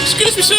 Excuse me, sir.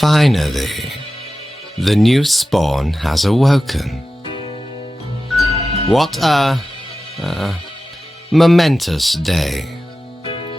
Finally, the new spawn has awoken. What a momentous day.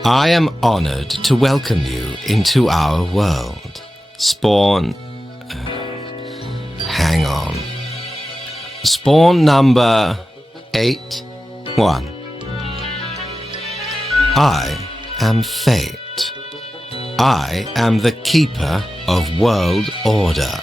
I am honored to welcome you into our world. Spawn... hang on. Spawn number 8-1. I am Fate. I am the keeper of world order.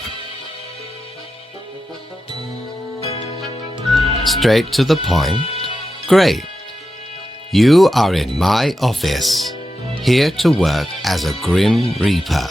Straight to the point? Great. You are in my office, here to work as a Grim Reaper.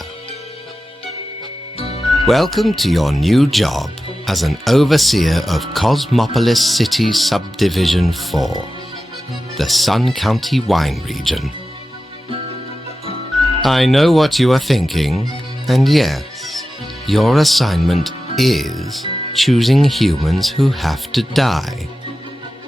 Welcome to your new job as an overseer of Cosmopolis City Subdivision 4, the Sun County Wine Region. I know what you are thinking, and yes, your assignment is choosing humans who have to die.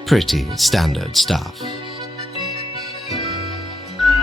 Pretty standard stuff.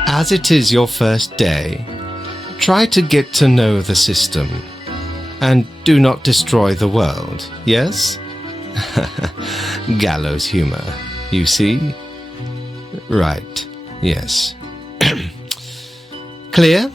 As it is your first day, try to get to know the system, and do not destroy the world, yes? Gallows humor, you see? Right, yes. Clear?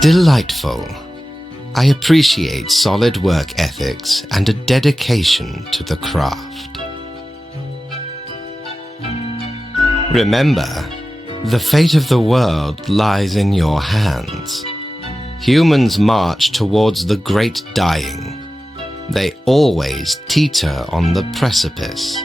Delightful. I appreciate solid work ethics and a dedication to the craft. Remember, the fate of the world lies in your hands. Humans march towards the great dying. They always teeter on the precipice,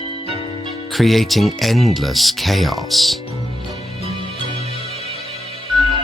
creating endless chaos.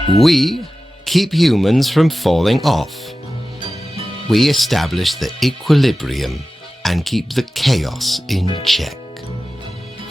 We keep humans from falling off. We establish the equilibrium and keep the chaos in check.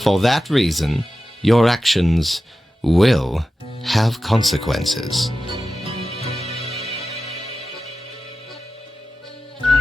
For that reason, your actions will have consequences.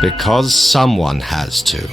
Because someone has to.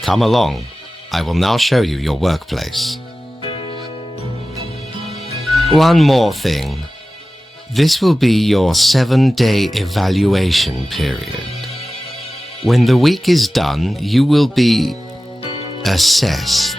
Come along. I will now show you your workplace. One more thing. This will be your 7-day evaluation period. When the week is done, you will be assessed.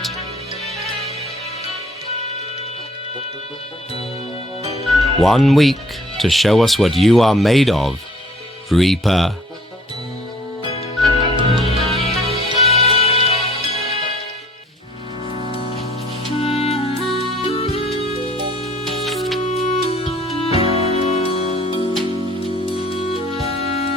One week to show us what you are made of, Reaper.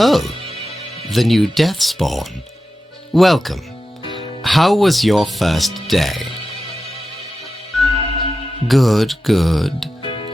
Oh, the new death spawn. Welcome. How was your first day? Good, good.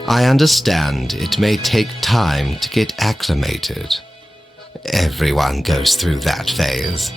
I understand it may take time to get acclimated. Everyone goes through that phase.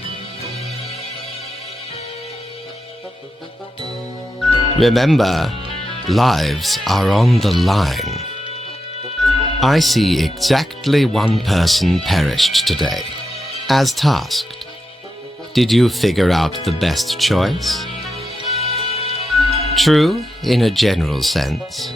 Remember, lives are on the line. I see exactly one person perished today, as tasked. Did you figure out the best choice? True, in a general sense.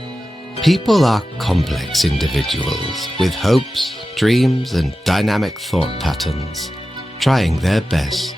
People are complex individuals with hopes, dreams, and dynamic thought patterns, trying their best.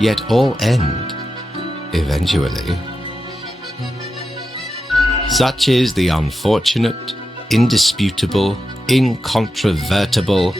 Yet all end, eventually. Such is the unfortunate, indisputable, incontrovertible,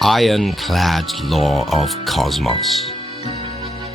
ironclad law of cosmos.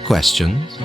Questions?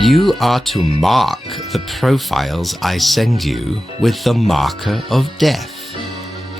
You are to mark the profiles I send you with the marker of death,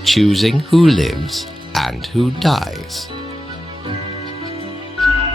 choosing who lives and who dies.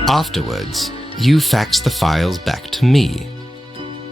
Afterwards, you fax the files back to me.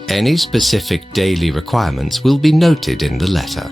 Any specific daily requirements will be noted in the letter.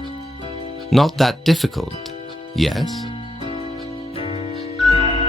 Not that difficult, yes?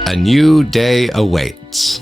A new day awaits.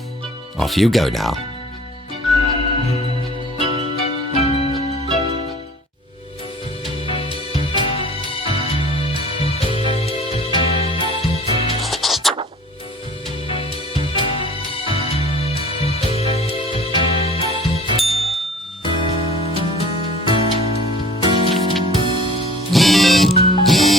Off you go now.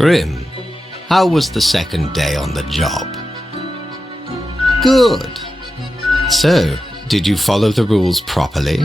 Grim, how was the second day on the job? Good. So, did you follow the rules properly?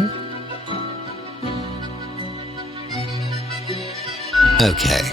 Okay.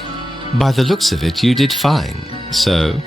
By the looks of it, you did fine, so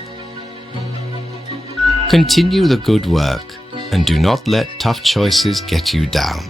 continue the good work and do not let tough choices get you down.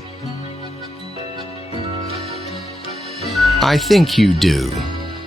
I think you do.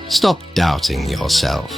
Stop doubting yourself.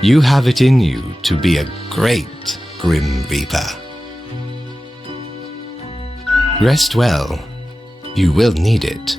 You have it in you to be a great Grim Reaper. Rest well. You will need it.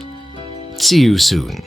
See you soon.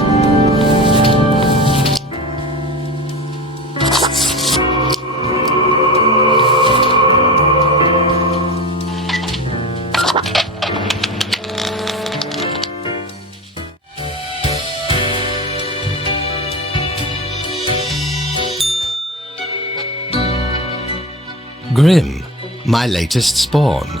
Grim, my latest spawn.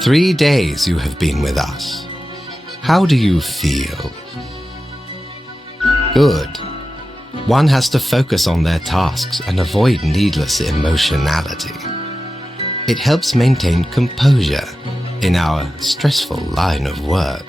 3 days you have been with us. How do you feel? Good. One has to focus on their tasks and avoid needless emotionality. It helps maintain composure in our stressful line of work.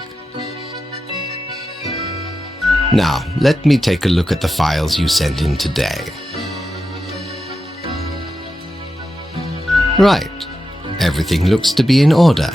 Now, let me take a look at the files you sent in today. Right. Everything looks to be in order.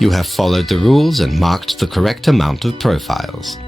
You have followed the rules and marked the correct amount of profiles.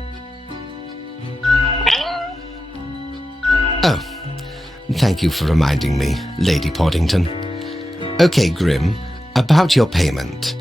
Oh, thank you for reminding me, Lady Poddington. Okay, Grim, about your payment,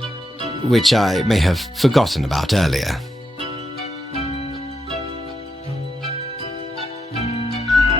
which I may have forgotten about earlier.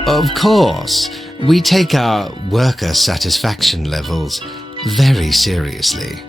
Of course, we take our worker satisfaction levels very seriously.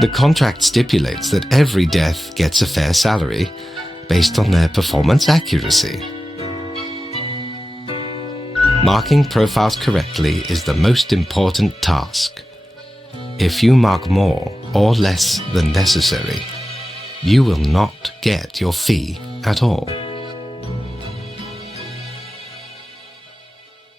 The contract stipulates that every death gets a fair salary based on their performance accuracy. Marking profiles correctly is the most important task. If you mark more or less than necessary, you will not get your fee at all.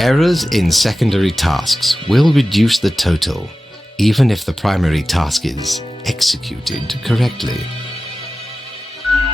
Errors in secondary tasks will reduce the total, even if the primary task is executed correctly.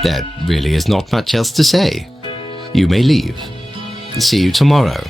There really is not much else to say. You may leave. See you tomorrow.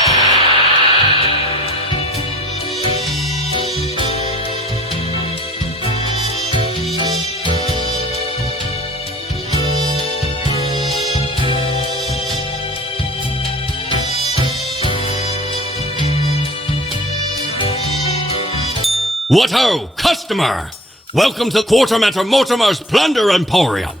What ho, customer! Welcome to Quartermaster Mortimer's Plunder Emporium.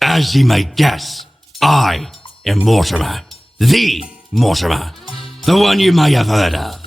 As ye may guess, I am Mortimer, the Mortimer, the one you may have heard of.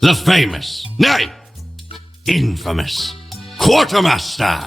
The famous, nay, infamous Quartermaster.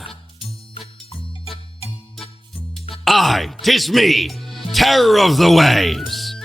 Aye, 'tis me, terror of the waves.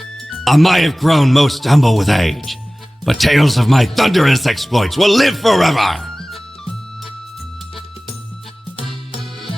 I may have grown most humble with age, but tales of my thunderous exploits will live forever.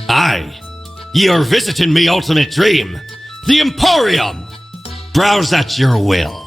Aye, ye are visiting me ultimate dream, the Emporium. Browse at your will.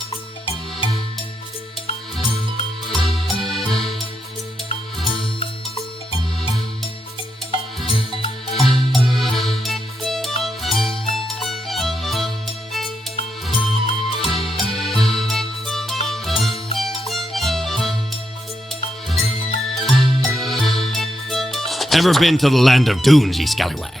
Ever been to the land of dunes, ye scallywag?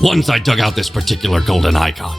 Once I dug out this particular golden icon.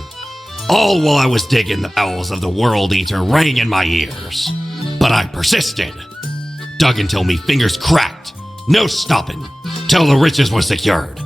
All while I was digging, the bowels of the World Eater rang in my ears. But I persisted. Dug until me fingers cracked. No stopping. Till the riches were secured.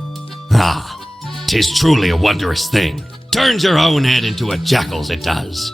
Ah, 'tis truly a wondrous thing. Turns your own head into a jackal's, it does.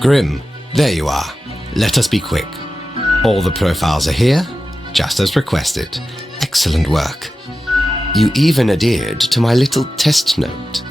Grim, there you are. Let us be quick. All the profiles are here, just as requested. Excellent work. You even adhered to my little test note.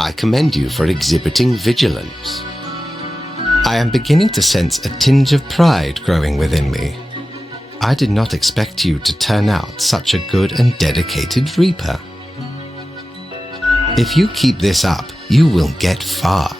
I commend you for exhibiting vigilance. I am beginning to sense a tinge of pride growing within me. I did not expect you to turn out such a good and dedicated Reaper. If you keep this up, you will get far.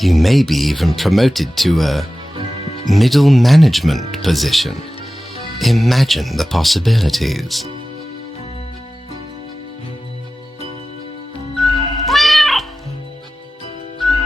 You may be even promoted to a middle management position. Imagine the possibilities.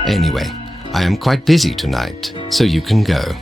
Anyway, I am quite busy tonight, so you can go.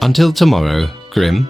Until tomorrow, Grim.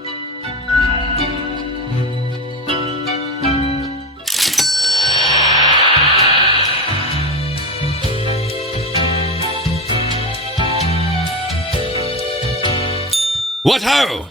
What ho!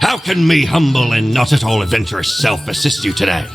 How can me humble and not at all adventurous self assist you today?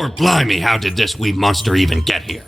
Lord blimey, how did this wee monster even get here?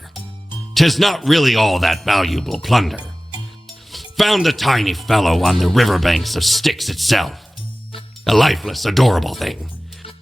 'Tis not really all that valuable plunder. Found a tiny fellow on the riverbanks of Styx itself. A lifeless, adorable thing.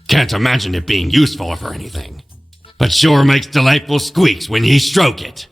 Can't imagine it being useful for anything. But sure makes delightful squeaks when ye stroke it.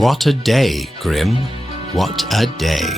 What a day, Grim. What a day.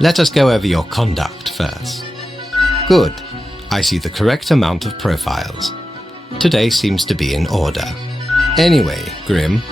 Let us go over your conduct first. Good. I see the correct amount of profiles. Today seems to be in order. Anyway, Grim,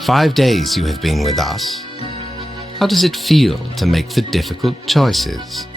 5 days you have been with us. How does it feel to make the difficult choices?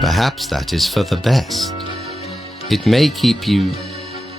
Perhaps that is for the best. It may keep you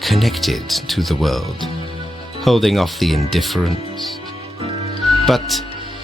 connected to the world, holding off the indifference. But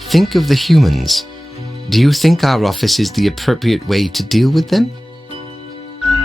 think of the humans. Do you think our office is the appropriate way to deal with them?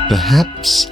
Perhaps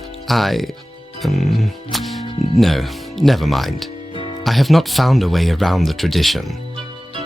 No, never mind. I have not found a way around the tradition,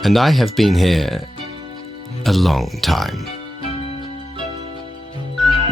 and I have been here a long time.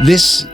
This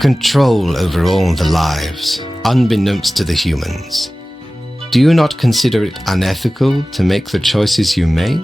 control over all the lives, unbeknownst to the humans, do you not consider it unethical to make the choices you make?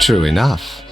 True enough.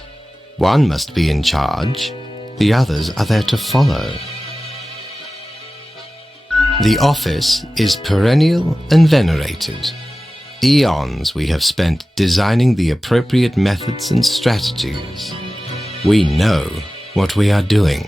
One must be in charge, the others are there to follow. The office is perennial and venerated. Eons we have spent designing the appropriate methods and strategies. We know what we are doing.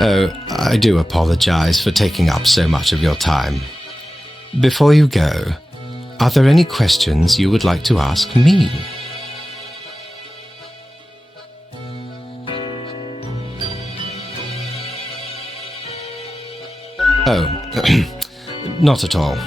Oh, I do apologize for taking up so much of your time. Before you go, are there any questions you would like to ask me? Oh, not at all.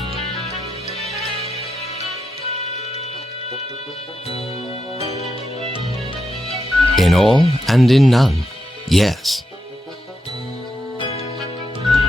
In all and in none, yes.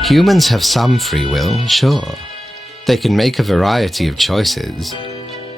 Humans have some free will, sure. They can make a variety of choices,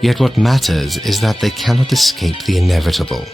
yet what matters is that they cannot escape the inevitable.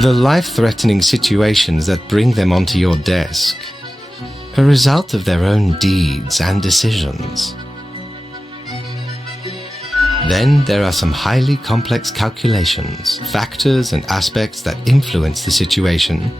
The life-threatening situations that bring them onto your desk are a result of their own deeds and decisions. Then there are some highly complex calculations, factors and aspects that influence the situation,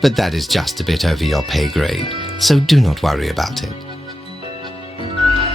but that is just a bit over your pay grade, so do not worry about it.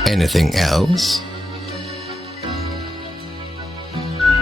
Anything else?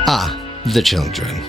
Ah, the children.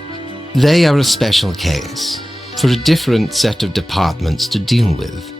They are a special case, for a different set of departments to deal with.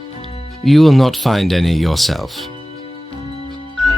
You will not find any yourself.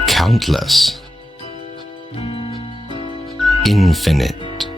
Countless. Infinite.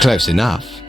Close enough.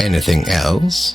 Anything else?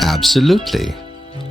Absolutely.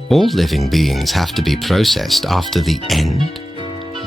All living beings have to be processed after the end.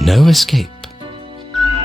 No escape.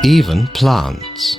Even plants.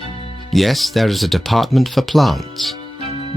Yes, there is a department for plants.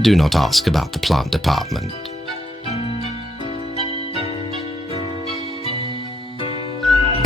Do not ask about the plant department.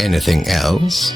Anything else?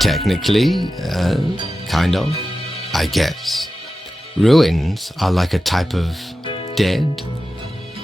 Technically, kind of, I guess. Ruins are like a type of dead,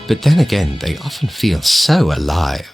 but then again, they often feel so alive.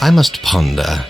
I must ponder.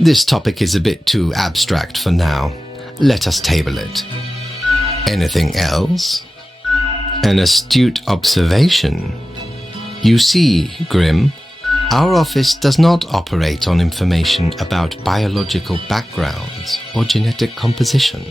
This topic is a bit too abstract for now. Let us table it. Anything else? An astute observation. You see, Grim, our office does not operate on information about biological backgrounds or genetic composition.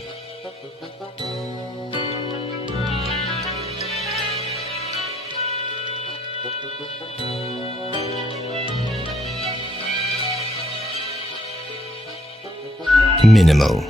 Minimal.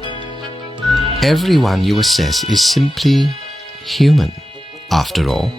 Everyone you assess is simply human, after all,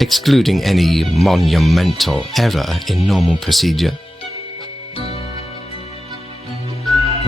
excluding any monumental error in normal procedure.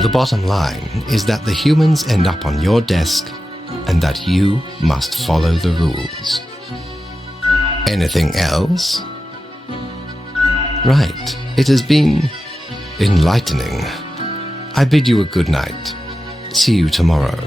The bottom line is that the humans end up on your desk and that you must follow the rules. Anything else? Right, it has been enlightening. I bid you a good night. See you tomorrow.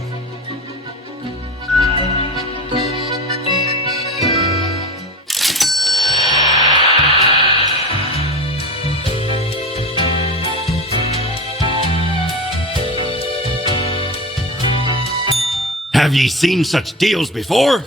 Have ye seen such deals before?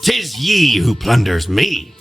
'Tis ye who plunders me.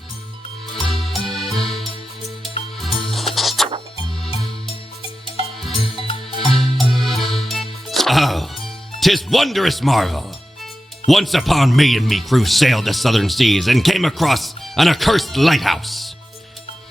Oh, 'tis wondrous marvel. Once upon me and me crew sailed the southern seas and came across an accursed lighthouse.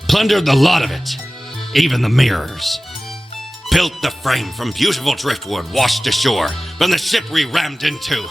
Plundered the lot of it, even the mirrors. Built the frame from beautiful driftwood washed ashore from the ship we rammed into.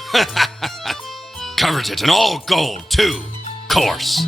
Covered it in all gold, too, course.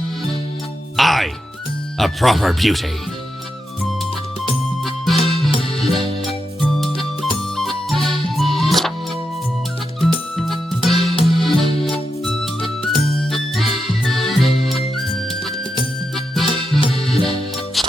Aye, a proper beauty.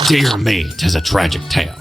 Dear me, 'tis a tragic tale.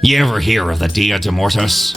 Ye ever hear of the Dia de Mortis?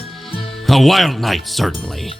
A wild night, certainly.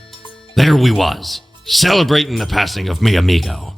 There we was, celebrating the passing of mi amigo.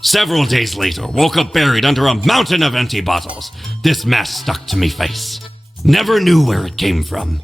Several days later, woke up buried under a mountain of empty bottles. This mask stuck to me face. Never knew where it came from.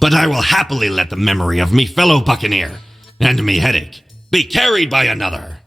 But I will happily let the memory of me fellow buccaneer and me headache be carried by another.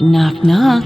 Knock, knock.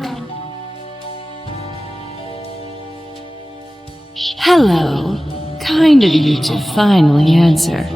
Hello. Kind of you to finally answer.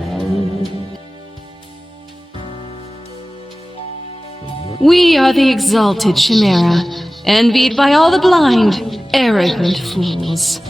We are the exalted Chimera, envied by all the blind, arrogant fools.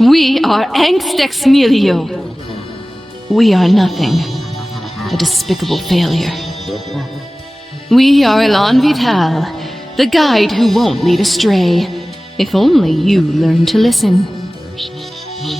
We are Angst Ex Nihilo. We are nothing. A despicable failure. We are Elan Vital, the guide who won't lead astray, if only you learn to listen.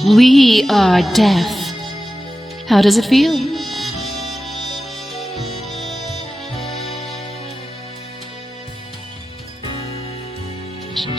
We are death. How does it feel?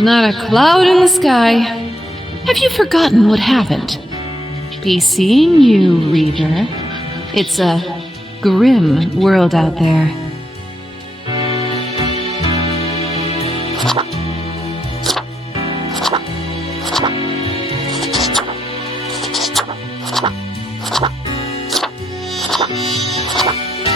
Not a cloud in the sky. Have you forgotten what happened? Be seeing you, Reaver. It's a grim world out there.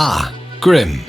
Ah, Grim.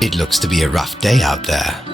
It looks to be a rough day out there.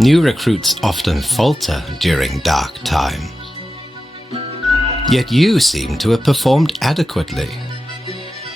New recruits often falter during dark times. Yet you seem to have performed adequately.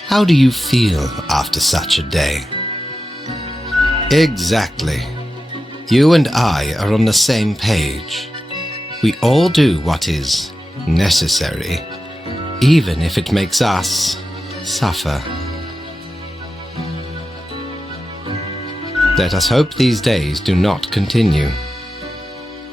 How do you feel after such a day? Exactly. You and I are on the same page. We all do what is necessary, even if it makes us suffer. Let us hope these days do not continue.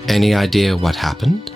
Any idea what happened?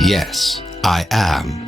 Yes, I am.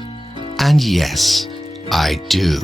And yes, I do.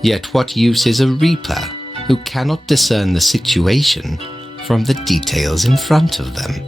Yet what use is a reaper who cannot discern the situation from the details in front of them?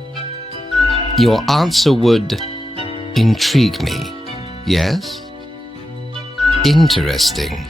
Your answer would intrigue me, yes? Interesting.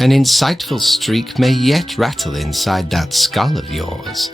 An insightful streak may yet rattle inside that skull of yours.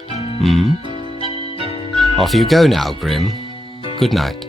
Off you go now, Grim. Good night.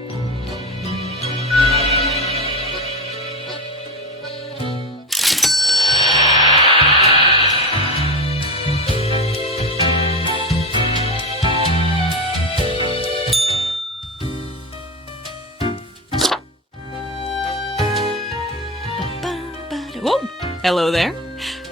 Whoa! Hello there.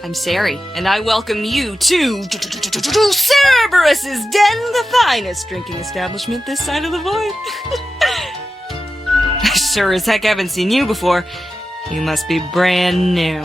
I'm Sari, and I welcome you to Cerberus's Den, the finest drinking establishment this side of the void. I sure as heck haven't seen you before. You must be brand new.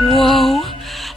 Whoa!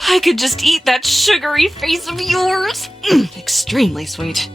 I could just eat that sugary face of yours. Extremely sweet.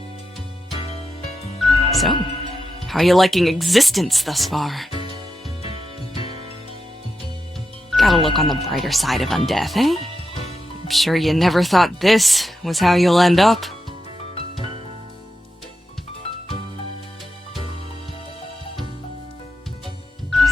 So, how are you liking existence thus far? Gotta look on the brighter side of undeath, eh? I'm sure you never thought this was how you'll end up.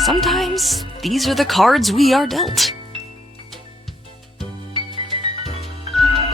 Sometimes these are the cards we are dealt.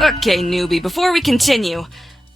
Okay, newbie, before we continue,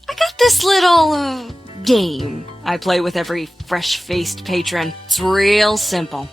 I got this little, game I play with every fresh-faced patron. It's real simple.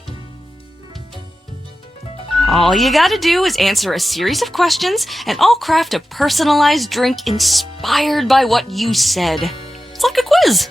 All you gotta do is answer a series of questions, and I'll craft a personalized drink inspired by what you said. It's like a quiz.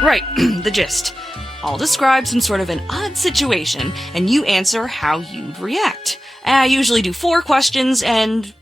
Right, the gist. I'll describe some sort of an odd situation, and you answer how you'd react. I usually do 4 questions, and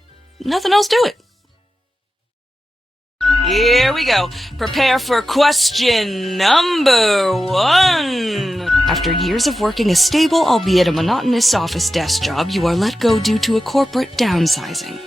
nothing else to it. Here we go. Prepare for question number 1. After years of working a stable, albeit a monotonous office desk job, you are let go due to a corporate downsizing.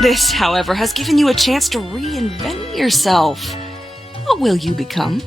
This, however, has given you a chance to reinvent yourself. What will you become?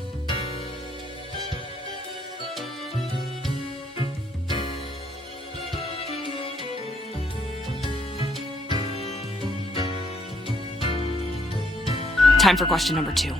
Time for question number 2.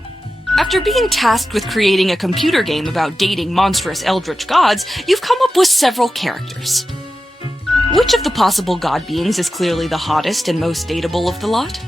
After being tasked with creating a computer game about dating monstrous eldritch gods, you've come up with several characters. Which of the possible god beings is clearly the hottest and most dateable of the lot?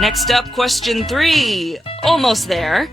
Next up, question 3. Almost there.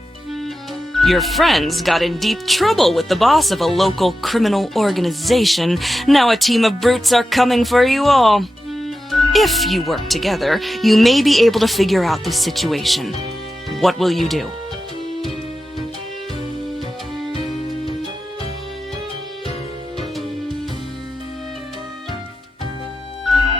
Your friends got in deep trouble with the boss of a local criminal organization. Now a team of brutes are coming for you all. If you work together, you may be able to figure out this situation. What will you do?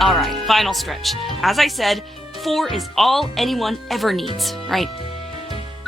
Alright, final stretch. As I said, 4 is all anyone ever needs, right?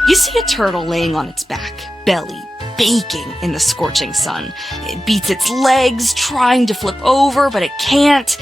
You see a turtle laying on its back, belly baking in the scorching sun. It beats its legs, trying to flip over, but it can't.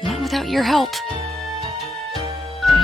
Not without your help.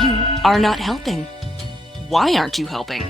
You are not helping. Why aren't you helping?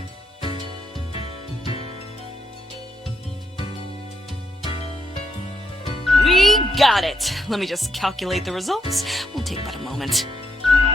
We got it! Let me just calculate the results. Will take but a moment.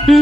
Hmm.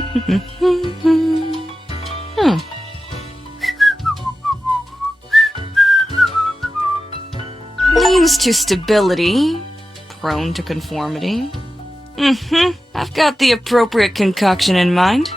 Leans to stability, prone to conformity. I've got the appropriate concoction in mind.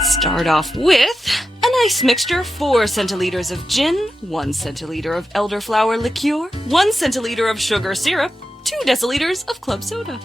Start off with a nice mixture: 4 centiliters of gin, 1 centiliter of elderflower liqueur, 1 centiliter of sugar syrup, 2 deciliters of club soda.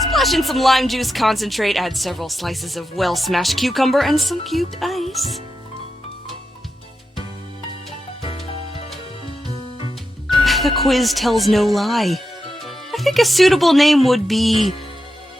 Splash in some lime juice concentrate, add several slices of well-smashed cucumber and some cubed ice. The quiz tells no lie. I think a suitable name would be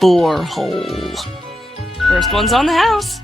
Borehole. First one's on the house.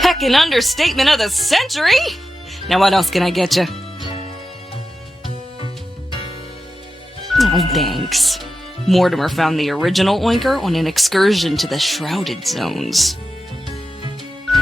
Heckin' understatement of the century! Now what else can I get you? Oh, thanks. Mortimer found the original oinker on an excursion to the Shrouded Zones.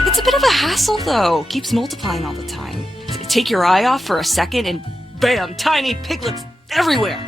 It's a bit of a hassle, though. Keeps multiplying all the time. Take your eye off for a second and bam, tiny piglets everywhere.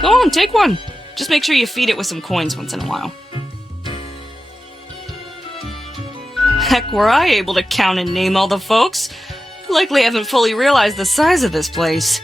Go on, take one. Just make sure you feed it with some coins once in a while. Heck, were I able to count and name all the folks? You likely haven't fully realized the size of this place.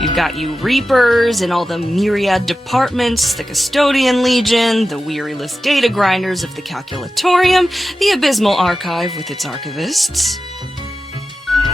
You've got you Reapers in all the myriad departments, the Custodian Legion, the weariless data grinders of the Calculatorium, the Abysmal Archive with its archivists.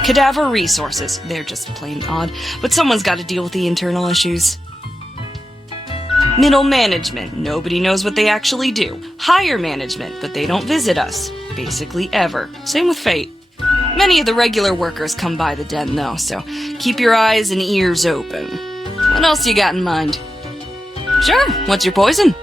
Cadaver Resources, they're just plain odd, but someone's got to deal with the internal issues. Middle Management, nobody knows what they actually do. Higher Management, but they don't visit us. Basically ever. Same with Fate. Many of the regular workers come by the den, though, so keep your eyes and ears open. What else you got in mind? Sure, what's your poison?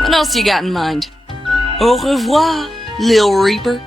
What else you got in mind? Au revoir, Lil Reaper.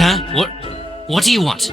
Huh? What do you want?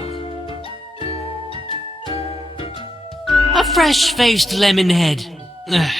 A fresh-faced lemon head.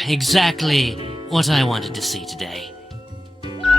Exactly what I wanted to see today.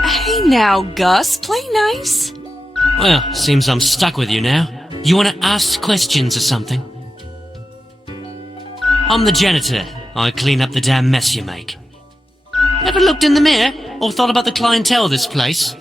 Hey now, Gus, play nice. Well, seems I'm stuck with you now. You want to ask questions or something? I'm the janitor. I clean up the damn mess you make. Ever looked in the mirror or thought about the clientele of this place?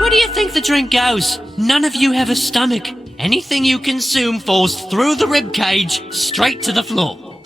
Where do you think the drink goes? None of you have a stomach. Anything you consume falls through the ribcage, straight to the floor.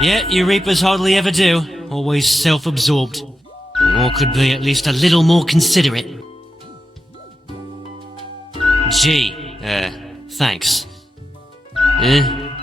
Yeah, you Reapers hardly ever do. Always self-absorbed. Or could be at least a little more considerate. Gee, thanks.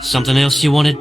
Something else you wanted?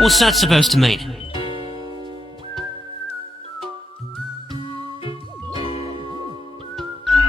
What's that supposed to mean?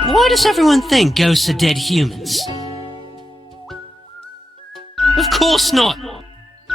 Why does everyone think ghosts are dead humans? Of course not!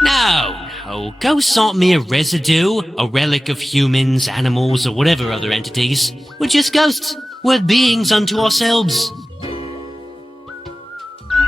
No, ghosts aren't mere residue, a relic of humans, animals, or whatever other entities. We're just ghosts. We're beings unto ourselves.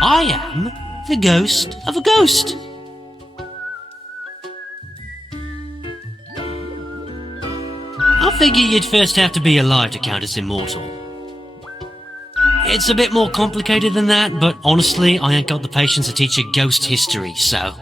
I am the ghost of a ghost. I figure you'd first have to be alive to count as immortal. It's a bit more complicated than that, but honestly, I ain't got the patience to teach a ghost history, so...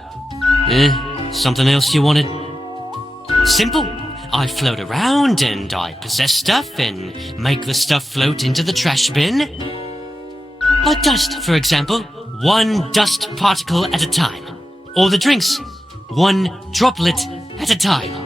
something else you wanted? Simple. I float around, and I possess stuff, and make the stuff float into the trash bin. Like dust, for example. One dust particle at a time. Or the drinks. One droplet at a time.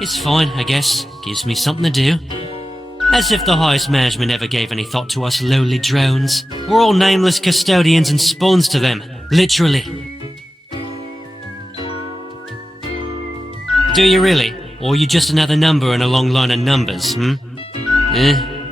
It's fine, I guess. Gives me something to do. As if the highest management ever gave any thought to us lowly drones. We're all nameless custodians and spawns to them. Literally. Do you really? Or you just another number in a long line of numbers,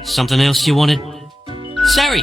Something else you wanted? Sorry,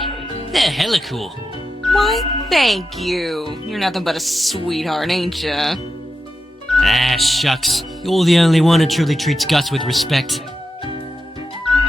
they're hella cool. Why, thank you. You're nothing but a sweetheart, ain't ya? Ah, shucks. You're the only one who truly treats Gus with respect.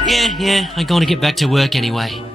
Yeah, I'm gonna get back to work anyway.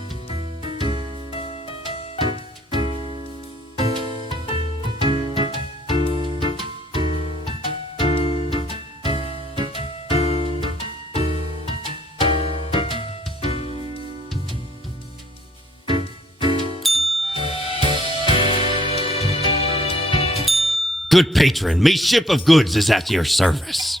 Good patron, me ship of goods is at your service.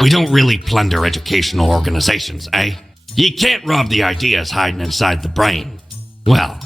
We don't really plunder educational organizations, eh? You can't rob the ideas hiding inside the brain. Well,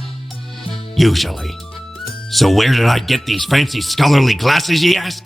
usually. So where did I get these fancy scholarly glasses, ye ask?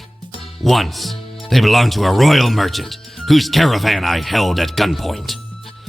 Once, they belonged to a royal merchant, whose caravan I held at gunpoint.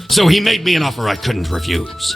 So he made me an offer I couldn't refuse.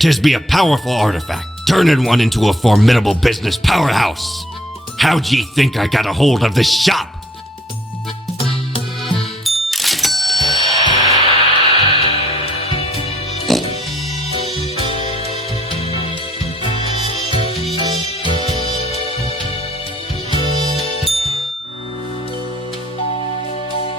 'Tis be a powerful artifact, turning one into a formidable business powerhouse. How'd ye think I got a hold of this shop?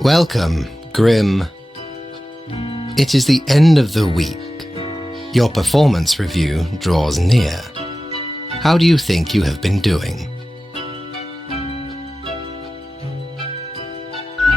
Welcome, Grim. It is the end of the week. Your performance review draws near. How do you think you have been doing?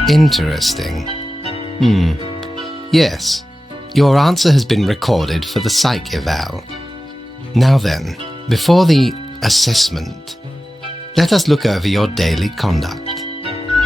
Interesting. Yes, your answer has been recorded for the psych eval. Now then, before the assessment, let us look over your daily conduct.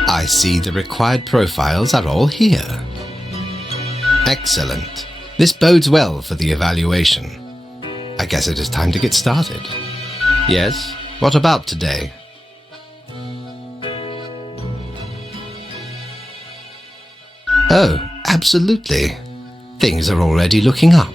I see the required profiles are all here. Excellent. This bodes well for the evaluation. I guess it is time to get started. Yes, what about today? Oh, absolutely. Things are already looking up.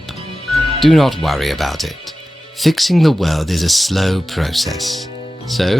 Do not worry about it. Fixing the world is a slow process. So,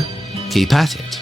keep at it.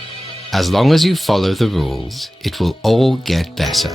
As long as you follow the rules, it will all get better.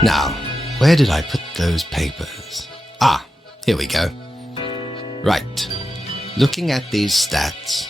Now, where did I put those papers? Ah, here we go. Right. Looking at these stats,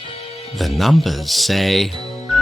the numbers say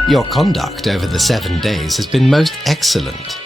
your conduct over the 7 days has been most excellent.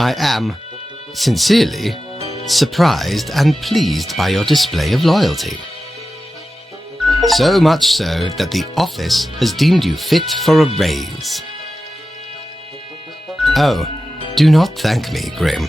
I am, sincerely, surprised and pleased by your display of loyalty. So much so that the office has deemed you fit for a raise. Oh, do not thank me, Grim.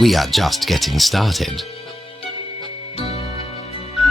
We are just getting started.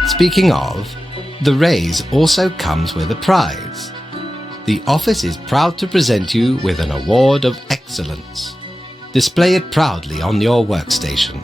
Speaking of, the raise also comes with a prize. The office is proud to present you with an award of excellence. Display it proudly on your workstation.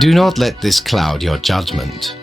Do not let this cloud your judgment.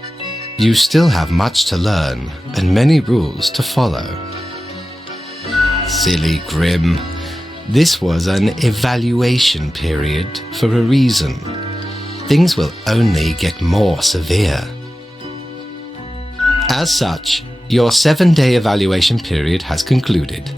You still have much to learn and many rules to follow. Silly Grim. This was an evaluation period for a reason. Things will only get more severe. As such, your 7-day evaluation period has concluded.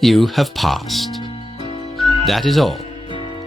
You have passed. That is all.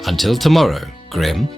Until tomorrow, Grim.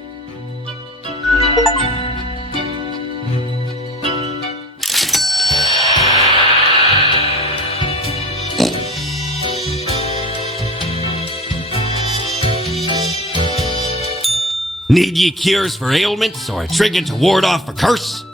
Need ye cures for ailments or a trinket to ward off a curse?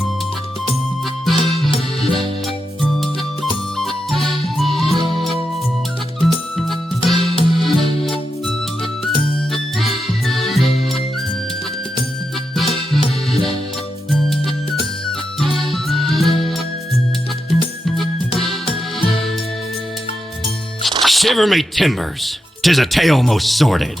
Shiver me timbers, 'tis a tale most sordid.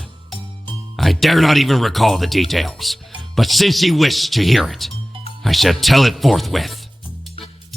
I dare not even recall the details, but since ye wish to hear it, I shall tell it forthwith.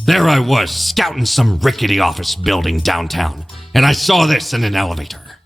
There I was, scouting some rickety office building downtown, and I saw this in an elevator.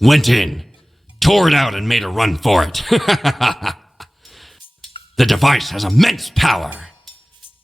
Went in, tore it out, and made a run for it. The device has immense power.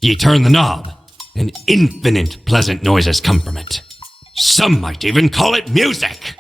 Ye turn the knob, and infinite pleasant noises come from it. Some might even call it music.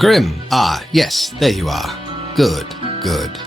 Grim. Ah, yes, there you are. Good, good.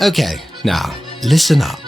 Okay, now, listen up.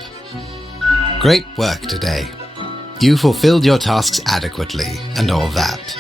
Great work today. You fulfilled your tasks adequately, and all that.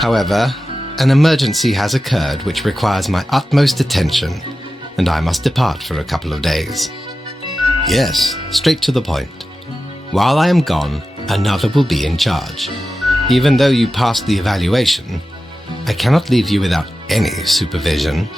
However, an emergency has occurred which requires my utmost attention, and I must depart for a couple of days. Yes, straight to the point. While I am gone, another will be in charge. Even though you passed the evaluation, I cannot leave you without any supervision.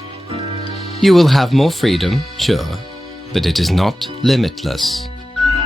You will have more freedom, sure, but it is not limitless.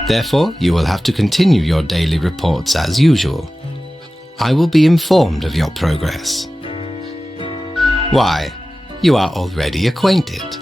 Therefore, you will have to continue your daily reports as usual. I will be informed of your progress. Why, you are already acquainted.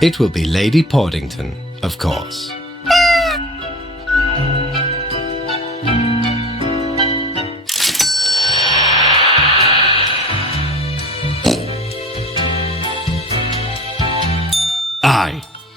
It will be Lady Portington, of course.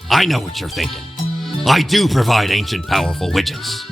I know what you're thinking. I do provide ancient powerful widgets.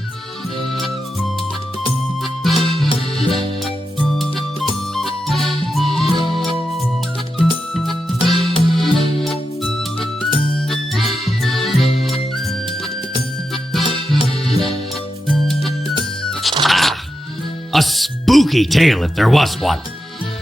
A spooky tale if there was one.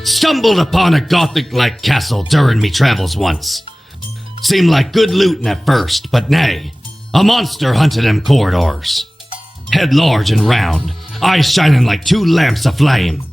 Stumbled upon a gothic-like castle during me travels once. Seemed like good looting at first, but nay, a monster hunted them corridors. Head large and round, eyes shining like two lamps aflame.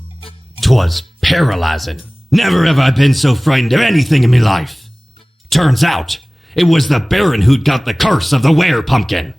'Twas paralyzing. Never have I been so frightened of anything in me life. Turns out, it was the Baron who'd got the curse of the were-pumpkin.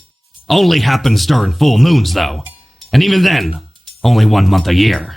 Only happens during full moons, though, and even then, only 1 month a year.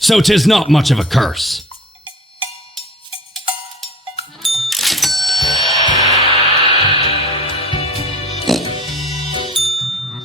So 'tis not much of a curse.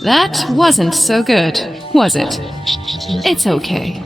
That wasn't so good, was it? It's okay.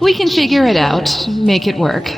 We can figure it out, make it work.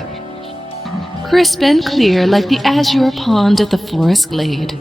Crisp and clear like the azure pond at the forest glade.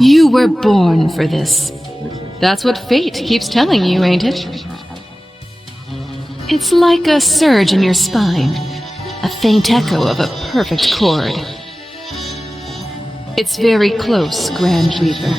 You were born for this. That's what fate keeps telling you, ain't it? It's like a surge in your spine, a faint echo of a perfect chord. It's very close, Grand Reaper.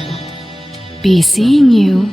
Be seeing you.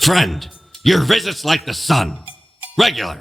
Friend, your visit's like the sun, regular,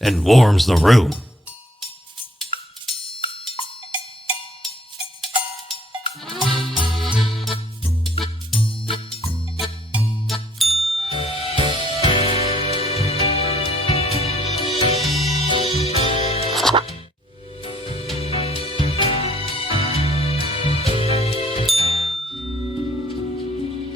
and warms the room.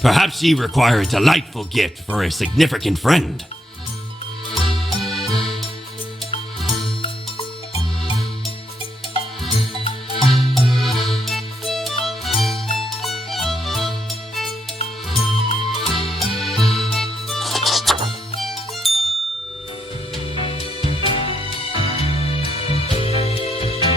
Perhaps ye require a delightful gift for a significant friend.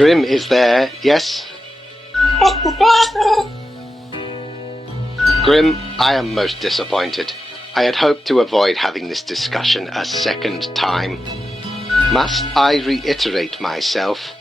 Grim is there, yes? Grim, I am most disappointed. I had hoped to avoid having this discussion a second time. Must I reiterate myself?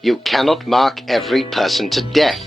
You cannot mark every person to death.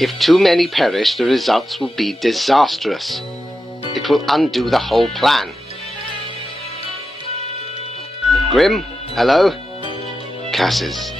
If too many perish, the results will be disastrous. It will undo the whole plan. Grim, hello? Cassis,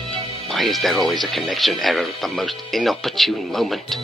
why is there always a connection error at the most inopportune moment?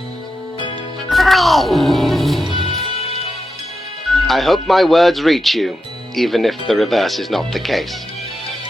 I hope my words reach you, even if the reverse is not the case.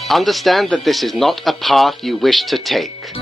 Understand that this is not a path you wish to take.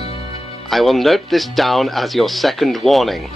I will note this down as your second warning.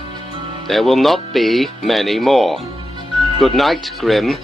There will not be many more. Good night, Grim.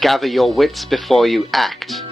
Gather your wits before you act.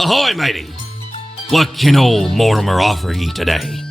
Ahoy, matey! What can old Mortimer offer ye today?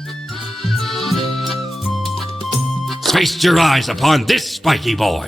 Feast your eyes upon this spiky boy.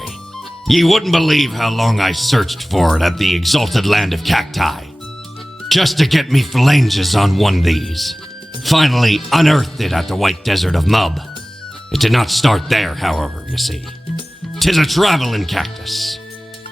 Ye wouldn't believe how long I searched for it at the exalted land of cacti, just to get me phalanges on one of these. Finally unearthed it at the white desert of Mub. It did not start there, however, you see. 'Tis a traveling cactus.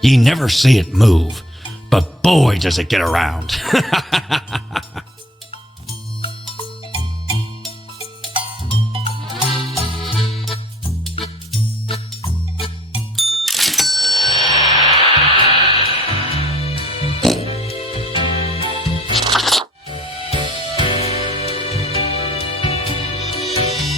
Ye never see it move, but boy does it get around.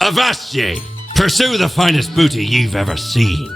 Avast ye! Pursue the finest booty you've ever seen.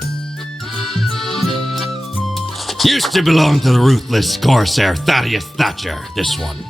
Used to belong to the ruthless corsair Thaddeus Thatcher, this one.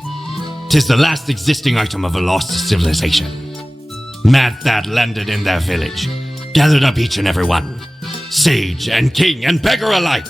'Tis the last existing item of a lost civilization. Mad Thad landed in their village, gathered up each and every one, sage and king and beggar alike,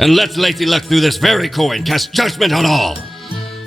and let Lacey Luck through this very coin cast judgment on all.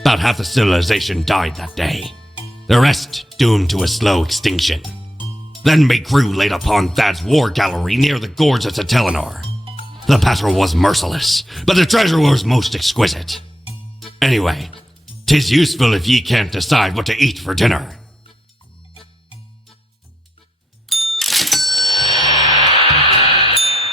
About half the civilization died that day, the rest doomed to a slow extinction. Then big crew laid upon Thad's war gallery near the gorge of Telenor. The battle was merciless, but the treasure was most exquisite. Anyway, 'tis useful if ye can't decide what to eat for dinner.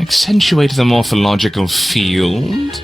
Accentuate the morphological field.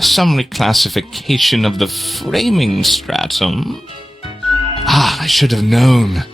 Some reclassification of the framing stratum. I should have known.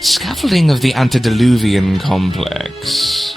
Scaffolding of the antediluvian complex.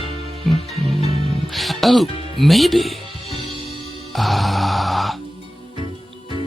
Oh, maybe.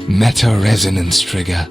Meta-resonance trigger.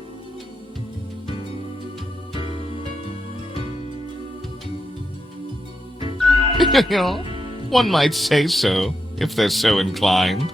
One might say so, if they're so inclined.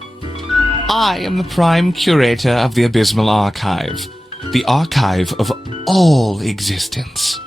I am the prime curator of the Abysmal Archive, the archive of all existence.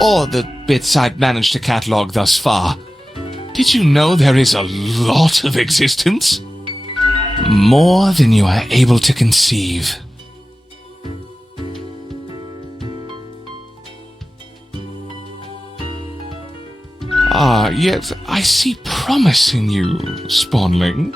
Or the bits I've managed to catalogue thus far. Did you know there is a lot of existence? More than you are able to conceive. Yet I see promise in you, Spawnling.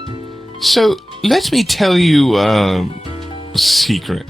So let me tell you a secret.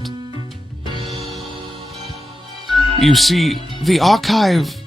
You see, the archive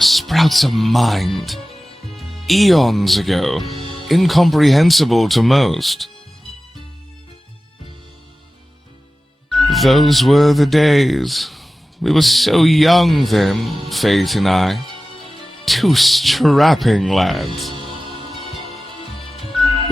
sprouts a mind. Eons ago, incomprehensible to most. Those were the days. We were so young then, Fate and I. Two strapping lads.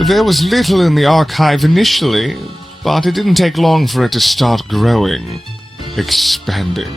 There was little in the archive initially, but it didn't take long for it to start growing, expanding.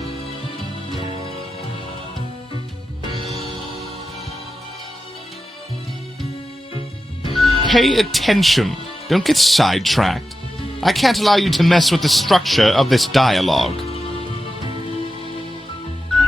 Pay attention. Don't get sidetracked. I can't allow you to mess with the structure of this dialogue.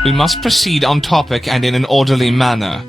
We must proceed on topic and in an orderly manner.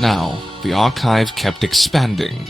Now, the archive kept expanding.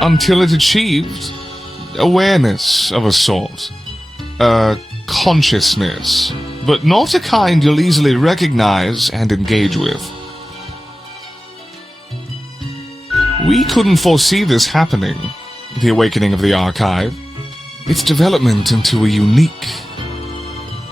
Until it achieved awareness of a sort. Consciousness. But not a kind you'll easily recognize and engage with. We couldn't foresee this happening, the awakening of the archive. Its development into a unique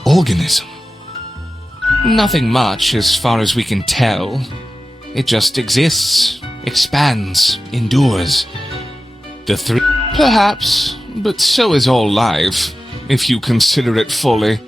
organism. Nothing much as far as we can tell. It just exists, expands, endures. The three... Perhaps, but so is all life, if you consider it fully.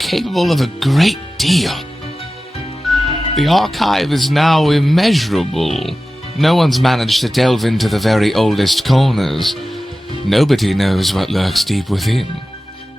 Capable of a great deal. The archive is now immeasurable. No one's managed to delve into the very oldest corners. Nobody knows what lurks deep within.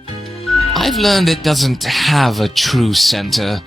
I've learned it doesn't have a true center,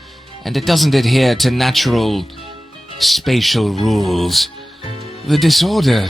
and it doesn't adhere to natural spatial rules. The disorder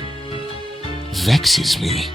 vexes me.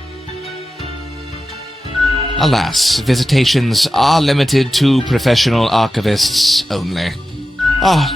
Alas, visitations are limited to professional archivists only.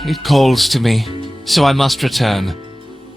It calls to me, so I must return.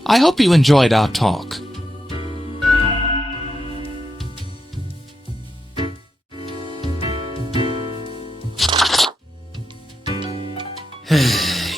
I hope you enjoyed our talk.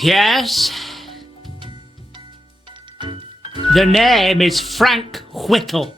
Yes? The name is Frank Whittle.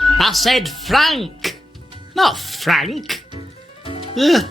I said Frank, not Frank. Ugh.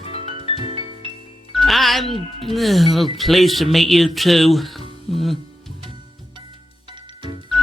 I'm pleased to meet you too.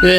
Do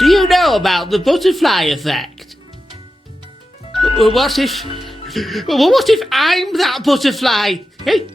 you know about the butterfly effect? What if I'm that butterfly? Eh?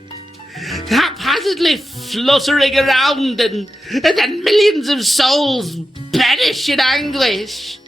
Haphazardly fluttering around and then millions of souls perish in anguish.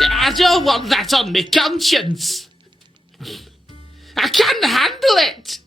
I don't want that on my conscience. I can't handle it.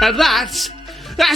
And that's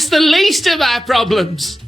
the least of my problems.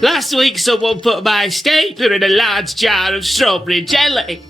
Last week someone put my stapler in a large jar of strawberry jelly.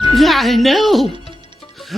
I know.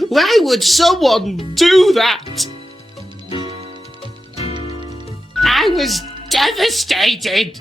Why would someone do that? I was devastated.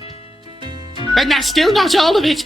And that's still not all of it.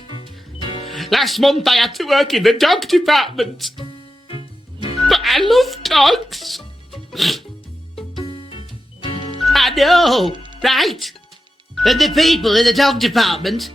Last month I had to work in the dog department. But I love dogs. I know, right? And the people in the dog department,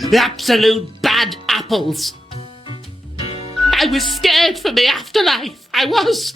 the absolute bad apples. I was scared for the afterlife. I was.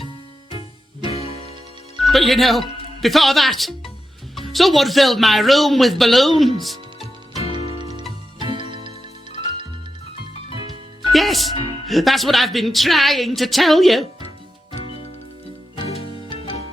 But you know, before that, someone filled my room with balloons. Yes, that's what I've been trying to tell you.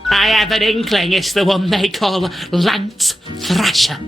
I have an inkling it's the one they call Lance Thrasher.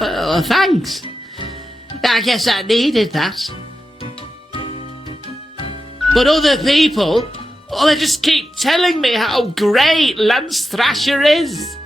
Well, thanks. I guess I needed that. But other people, they just keep telling me how great Lance Thrasher is.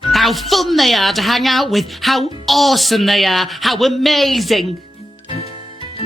How fun they are to hang out with, how awesome they are, how amazing.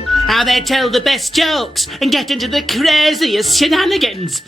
How they tell the best jokes and get into the craziest shenanigans.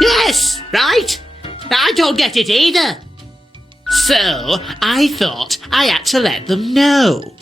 Yes, right? I don't get it either. So, I thought I had to let them know.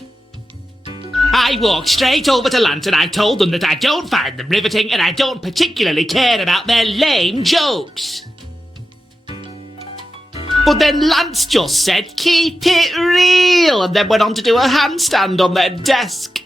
I walked straight over to Lance and I told them that I don't find them riveting and I don't particularly care about their lame jokes. But then Lance just said, keep it real, and then went on to do a handstand on their desk.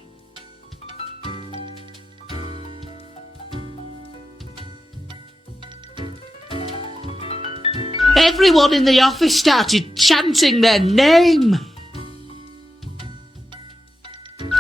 Everyone in the office started chanting their name.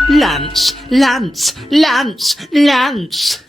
Lance, Lance, Lance, Lance.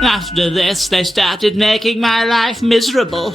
After this, they started making my life miserable.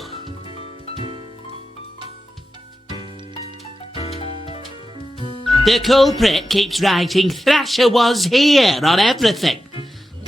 The culprit keeps writing Thrasher was here on everything,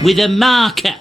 with a marker.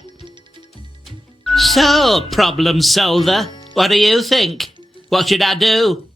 So, problem solver, what do you think? What should I do?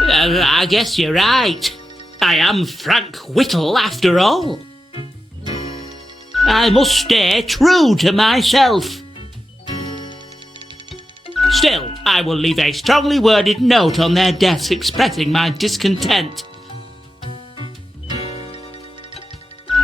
I guess you're right. I am Frank Whittle after all. I must stay true to myself. Still, I will leave a strongly worded note on their desk expressing my discontent.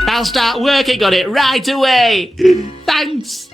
I'll start working on it right away. Thanks.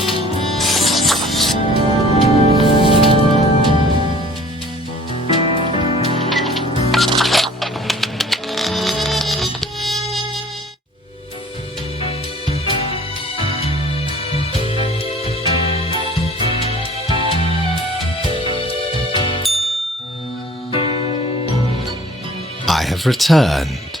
I have returned.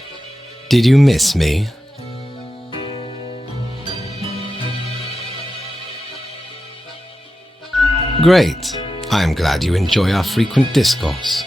Did you miss me? Great. I am glad you enjoy our frequent discourse.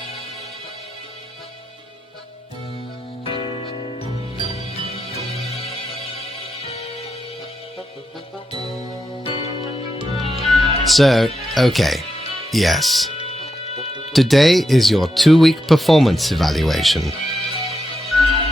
So, okay. Yes. Today is your 2-week performance evaluation.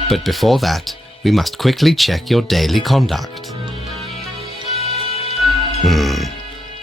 But before that, we must quickly check your daily conduct.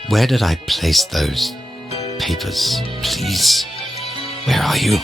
Where did I place those papers? Please. Where are you?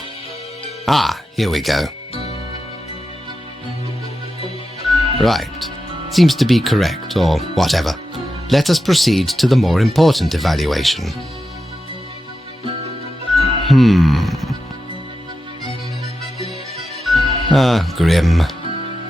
Ah, here we go. Right. Seems to be correct, or whatever. Let us proceed to the more important evaluation. Grim.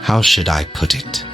How should I put it?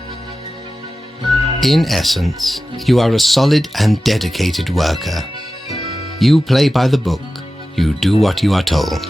In essence, you are a solid and dedicated worker. You play by the book. You do what you are told.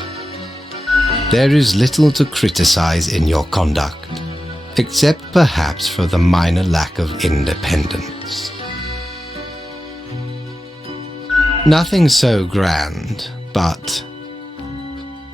There is little to criticize in your conduct, except perhaps for the minor lack of independence. Nothing so grand, but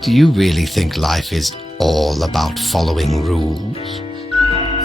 do you really think life is all about following rules?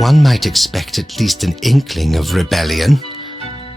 One might expect at least an inkling of rebellion.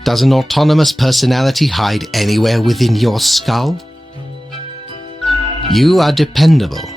Does an autonomous personality hide anywhere within your skull? You are dependable,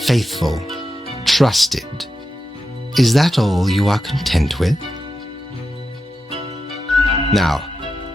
faithful, trusted. Is that all you are content with? Now,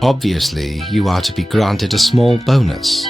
obviously, you are to be granted a small bonus.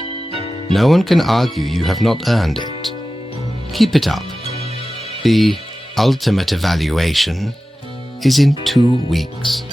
No one can argue you have not earned it. Keep it up. The ultimate evaluation is in 2 weeks.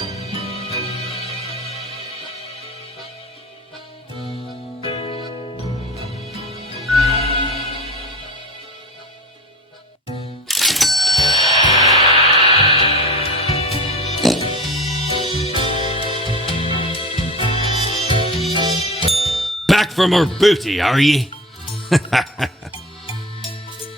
Back from her booty, are ye?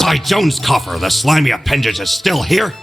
By Jones' coffer, the slimy appendage is still here?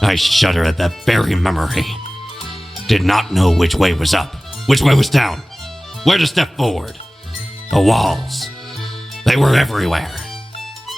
I shudder at that very memory. Did not know which way was up, which way was down, where to step forward. The walls, they were everywhere.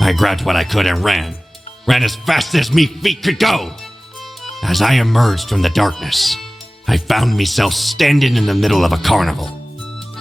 I grabbed what I could and ran as fast as me feet could go. As I emerged from the darkness, I found myself standing in the middle of a carnival.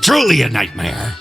Truly a nightmare.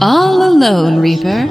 All alone, Reaper.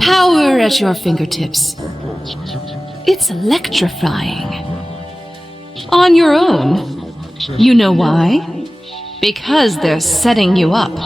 Power at your fingertips. It's electrifying. On your own. You know why? Because they're setting you up.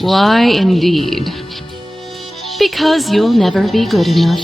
Why, indeed. Because you'll never be good enough.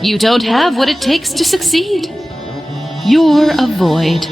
You don't have what it takes to succeed. You're a void.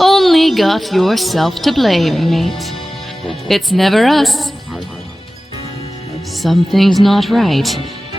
Only got yourself to blame, mate. It's never us. Something's not right.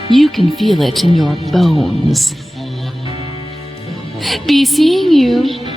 You can feel it in your bones. Be seeing you.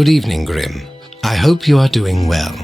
Good evening, Grim. I hope you are doing well.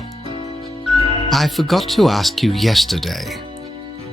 I forgot to ask you yesterday.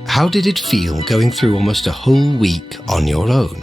How did it feel going through almost a whole week on your own?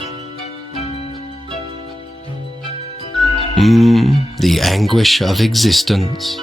The anguish of existence.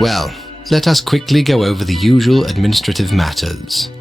Well, let us quickly go over the usual administrative matters.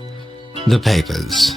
The papers.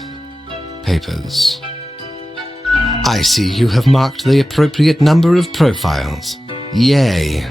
I see you have marked the appropriate number of profiles. Yay.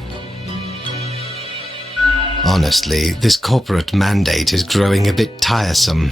Honestly, this corporate mandate is growing a bit tiresome.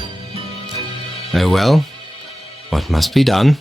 Oh well, what must be done?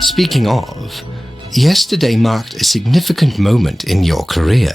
Speaking of, yesterday marked a significant moment in your career.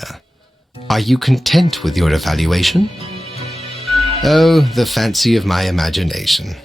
Are you content with your evaluation? Oh, the fancy of my imagination.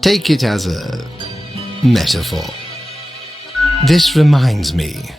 Take it as a metaphor. This reminds me.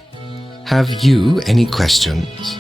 Have you any questions?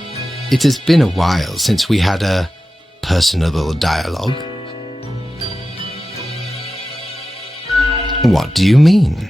It has been a while since we had a personable dialogue. What do you mean?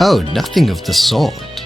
Oh, nothing of the sort.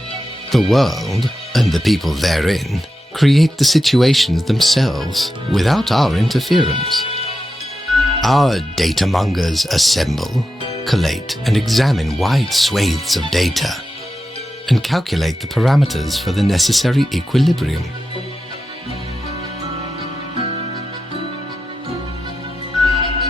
The world, and the people therein, create the situations themselves without our interference. Our datamongers assemble, collate and examine wide swathes of data and calculate the parameters for the necessary equilibrium.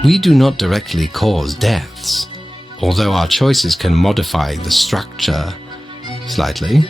We do not directly cause deaths, although our choices can modify the structure slightly.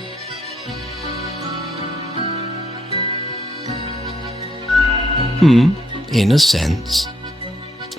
In a sense.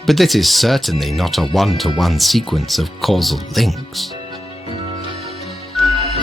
But this is certainly not a one-to-one sequence of causal links.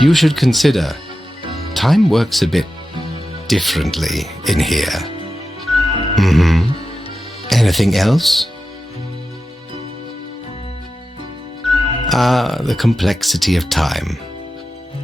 You should consider, time works a bit differently in here. Anything else? The complexity of time.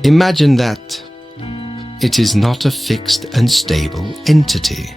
Imagine that it is not a fixed and stable entity.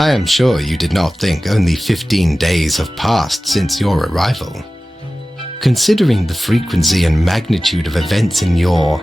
I am sure you did not think only 15 days have passed since your arrival. Considering the frequency and magnitude of events in your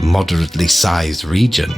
moderately sized region,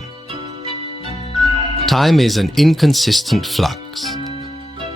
time is an inconsistent flux.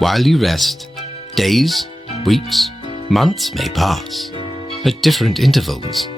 While you rest, days, weeks, months may pass at different intervals.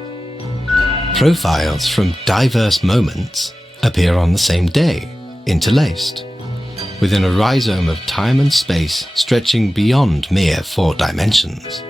Profiles from diverse moments appear on the same day, interlaced, within a rhizome of time and space stretching beyond mere 4 dimensions.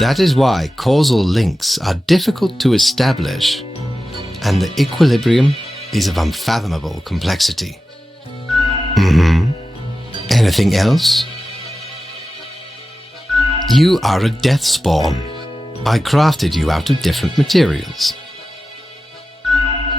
That is why causal links are difficult to establish, and the equilibrium is of unfathomable complexity. Anything else? You are a death spawn. I crafted you out of different materials.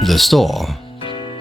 The store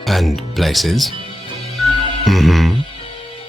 and places.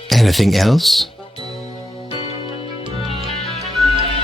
Anything else?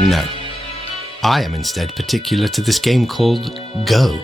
No. I am instead particular to this game called Go.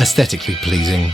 Aesthetically pleasing,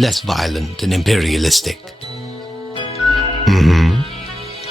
less violent and imperialistic.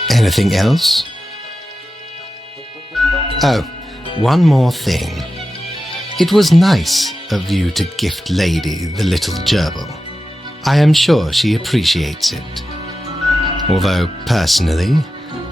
Anything else? Oh, one more thing. It was nice of you to gift Lady the little gerbil. I am sure she appreciates it. Although, personally,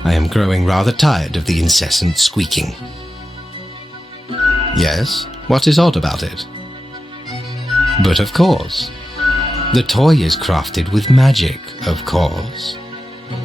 I am growing rather tired of the incessant squeaking. Yes, what is odd about it? But of course. The toy is crafted with magic, of course.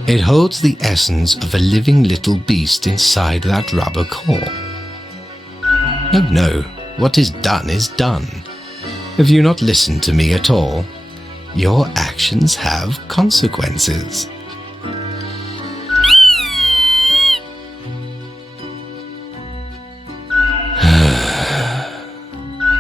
It holds the essence of a living little beast inside that rubber core. No, what is done is done. Have you not listened to me at all? Your actions have consequences.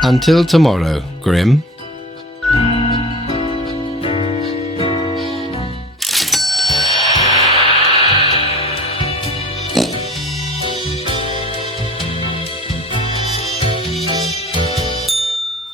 Until tomorrow, Grim.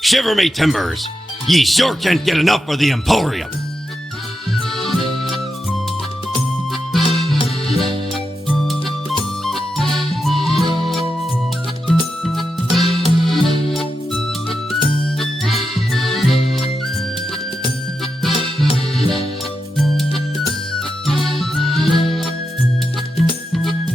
Shiver me timbers! Ye sure can't get enough of the Emporium!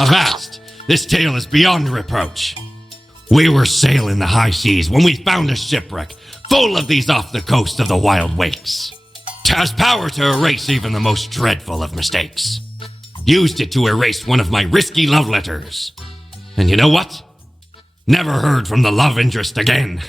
Avast! This tale is beyond reproach. We were sailing the high seas when we found a shipwreck full of these off the coast of the wild wakes. 'Twas power to erase even the most dreadful of mistakes. Used it to erase one of my risky love letters. And you know what? Never heard from the love interest again.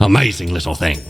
Amazing little thing.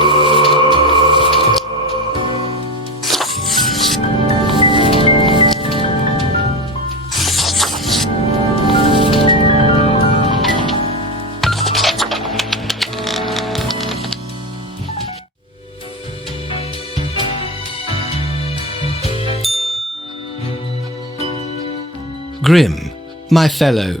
Grim, my fellow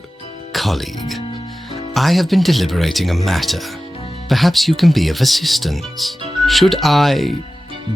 colleague, I have been deliberating a matter. Perhaps you can be of assistance. Should I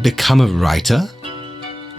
become a writer?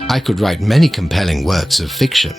I could write many compelling works of fiction.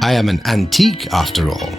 I am an antique after all.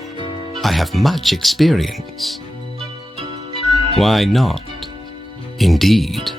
I have much experience. Why not? Indeed,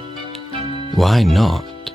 why not?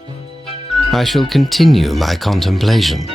I shall continue my contemplation,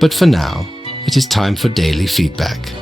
but for now, it is time for daily feedback.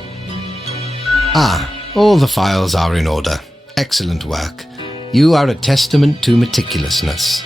All the files are in order. Excellent work. You are a testament to meticulousness.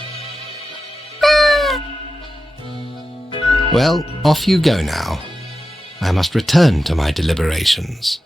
Well, off you go now. I must return to my deliberations.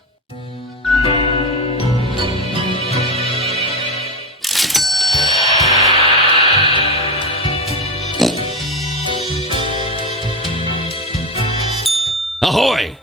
Ahoy!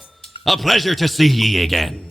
A pleasure to see ye again.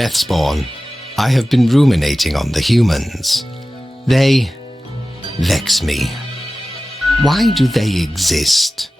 Deathspawn, I have been ruminating on the humans. They vex me. Why do they exist?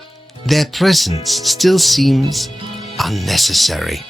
Their presence still seems unnecessary.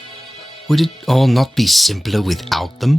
Would it all not be simpler without them?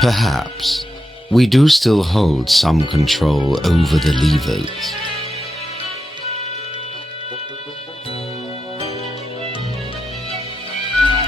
Perhaps we do still hold some control over the levers.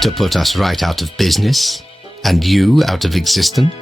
To put us right out of business, and you out of existence?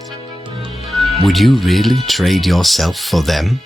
Would you really trade yourself for them?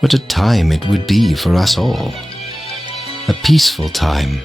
What a time it would be for us all. A peaceful time.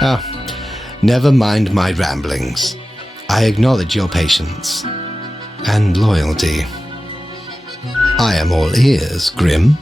Ah, never mind my ramblings. I acknowledge your patience and loyalty. I am all ears, Grim.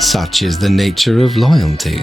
Such is the nature of loyalty.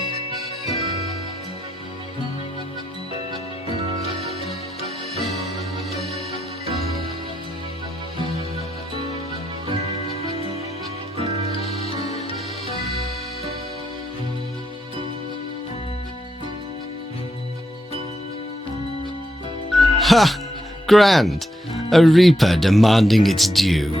Ha! Grand! A reaper demanding its due.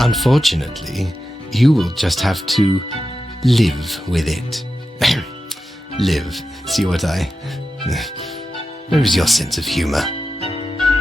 Unfortunately, you will just have to live with it. Live. See what I... Where is your sense of humor?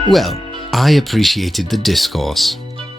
Well, I appreciated the discourse.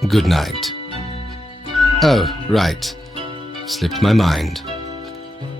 Good night. Oh, right. Slipped my mind.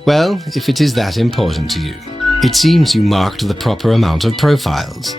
Well, if it is that important to you, it seems you marked the proper amount of profiles.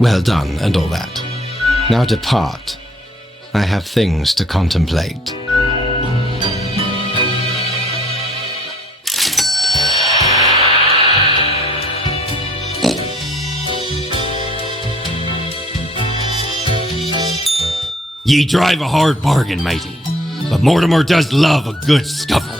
Well done and all that. Now depart. I have things to contemplate. Ye drive a hard bargain, matey, but Mortimer does love a good scuffle.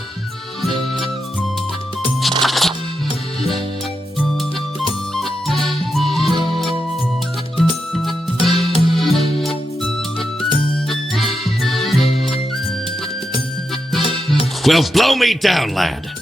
Well, blow me down, lad.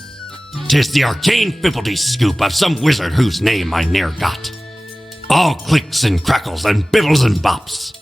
'Tis the arcane fibbledy scoop of some wizard whose name I ne'er got. All clicks and crackles and bibbles and bops.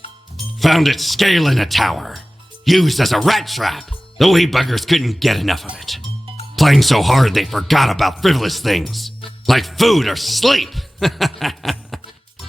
Found it scale in a tower, used as a rat trap. The wee buggers couldn't get enough of it. Playing so hard they forgot about frivolous things, like food or sleep.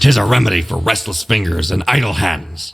'Tis a remedy for restless fingers and idle hands.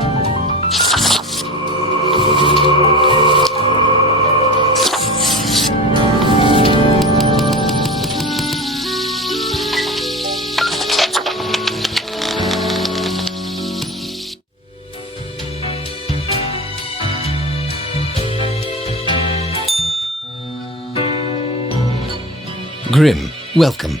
Grim, welcome.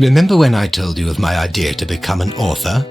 Remember when I told you of my idea to become an author?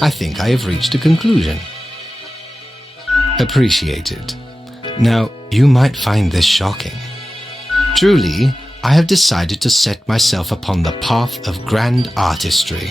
I think I have reached a conclusion. Appreciated. Now, you might find this shocking. Truly, I have decided to set myself upon the path of grand artistry.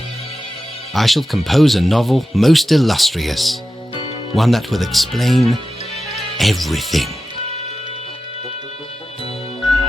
I shall compose a novel most illustrious, one that will explain everything.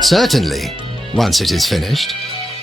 Certainly, once it is finished,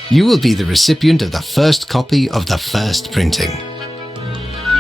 you will be the recipient of the first copy of the first printing.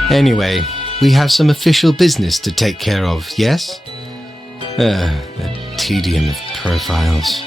Anyway, we have some official business to take care of, yes? The tedium of profiles.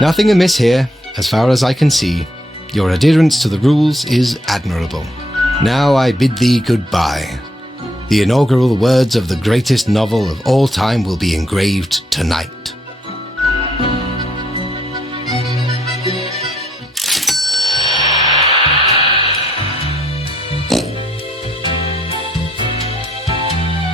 Nothing amiss here, as far as I can see. Your adherence to the rules is admirable. Now I bid thee goodbye. The inaugural words of the greatest novel of all time will be engraved tonight.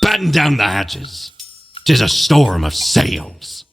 Batten down the hatches. 'Tis a storm of sails.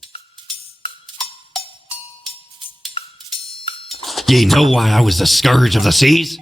Ye know why I was the scourge of the seas?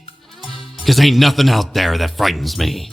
'Cause ain't nothing out there that frightens me.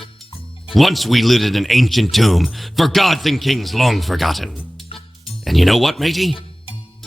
Once we looted an ancient tomb for gods and kings long forgotten. And you know what, matey?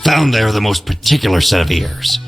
Found there the most particular set of ears.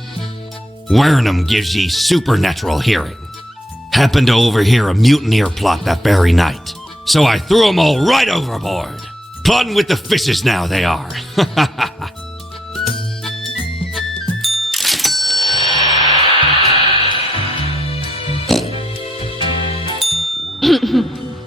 Wearing 'em gives ye supernatural hearing. Happened to overhear a mutineer plot that very night. So I threw 'em all right overboard. Plotting with the fishes now they are.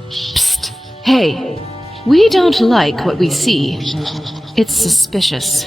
Psst. Hey, we don't like what we see. It's suspicious.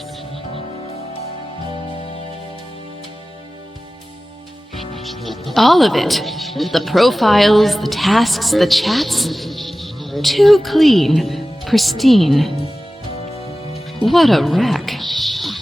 All of it. The profiles, the tasks, the chats. Too clean, pristine. What a wreck.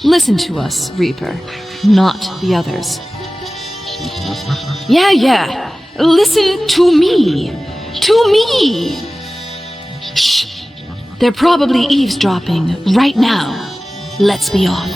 Listen to us, Reaper, not the others. Yeah. Listen to me. To me! Shh. They're probably eavesdropping right now. Let's be off.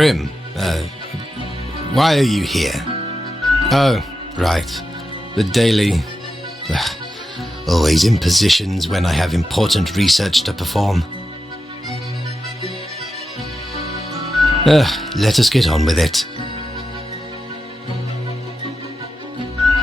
Grim, why are you here? Oh, right. The daily... always impositions when I have important research to perform. Let us get on with it.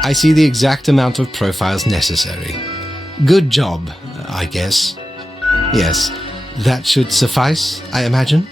I see the exact amount of profiles necessary. Good job, I guess. Yes, that should suffice, I imagine.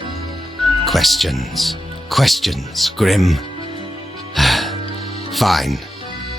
Questions. Questions, Grim. Fine.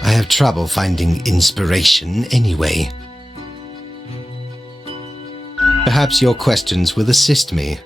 I have trouble finding inspiration anyway. Perhaps your questions will assist me.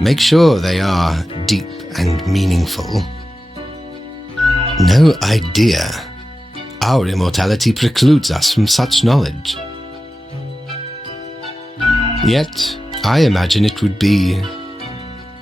Make sure they are deep and meaningful. No idea. Our immortality precludes us from such knowledge. Yet, I imagine it would be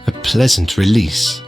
a pleasant release.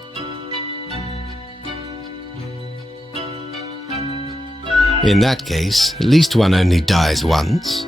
In that case, at least one only dies once.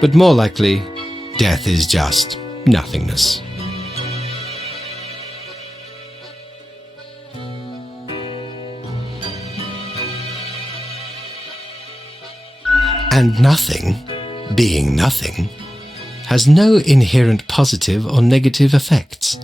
But more likely, death is just nothingness. And nothing, being nothing, has no inherent positive or negative effects.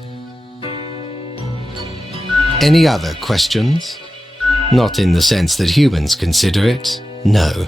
Any other questions? Not in the sense that humans consider it, no.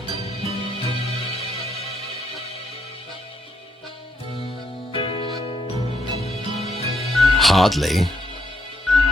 Hardly.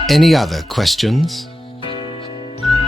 Any other questions?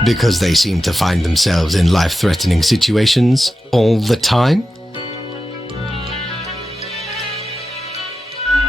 Because they seem to find themselves in life-threatening situations all the time?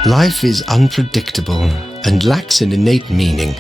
Life is unpredictable and lacks an innate meaning.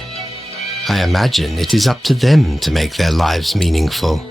I imagine it is up to them to make their lives meaningful.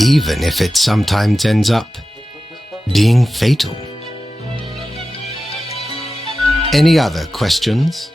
Even if it sometimes ends up being fatal. Any other questions?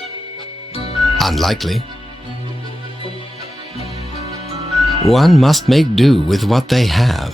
Unlikely. One must make do with what they have.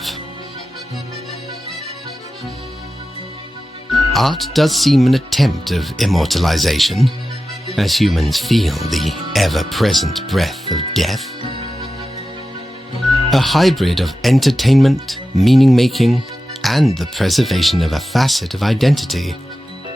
Art does seem an attempt of immortalization, as humans feel the ever-present breath of death. A hybrid of entertainment, meaning-making, and the preservation of a facet of identity,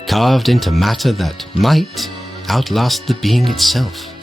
carved into matter that might outlast the being itself.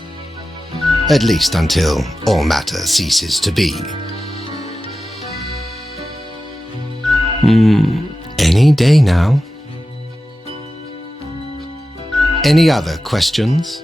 At least until all matter ceases to be. Any day now. Any other questions?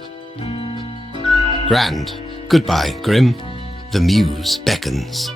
Grand. Goodbye, Grim. The muse beckons.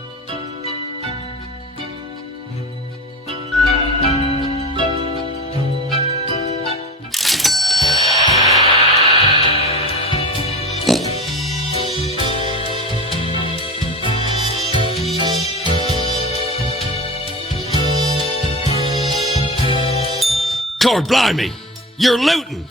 Cord blimey! You're looting!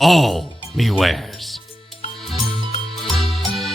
All me wares.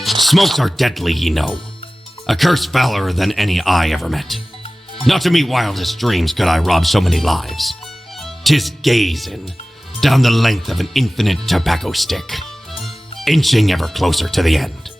Smokes are deadly, ye know. A curse fouler than any I ever met. Not to me wildest dreams could I rob so many lives. 'Tis gazing down the length of an infinite tobacco stick, inching ever closer to the end.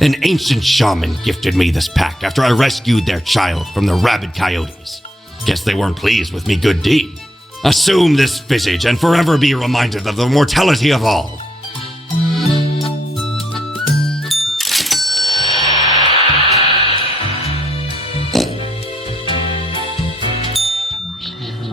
An ancient shaman gifted me this pack after I rescued their child from the rabid coyotes. Guess they weren't pleased with me good deed. Assume this visage and forever be reminded of the mortality of all.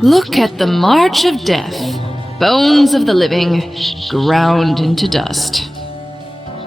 Look at the march of death, bones of the living, ground into dust.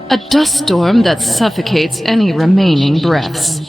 A dust storm that suffocates any remaining breaths.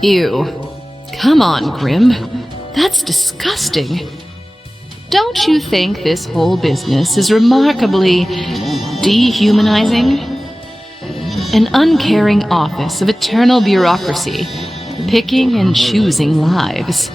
Ew. Come on, Grim. That's disgusting. Don't you think this whole business is remarkably dehumanizing? An uncaring office of eternal bureaucracy, picking and choosing lives.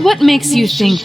What makes you think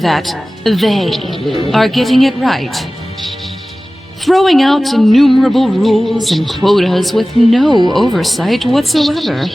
that they are getting it right? throwing out innumerable rules and quotas with no oversight whatsoever.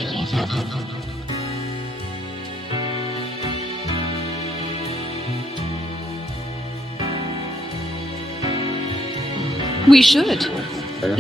We should,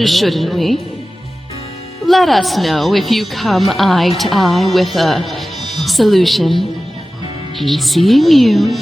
shouldn't we? Let us know if you come eye to eye with a solution. Be seeing you.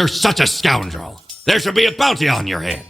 You're such a scoundrel. There should be a bounty on your head.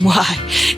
Why,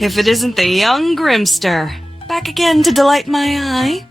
if it isn't the young Grimster, back again to delight my eye.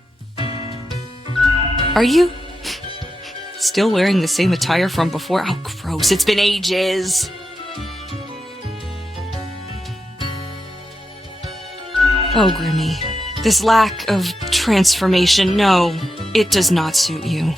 Are you still wearing the same attire from before? Oh, gross, it's been ages. Oh, Grimmy, this lack of transformation, no, it does not suit you.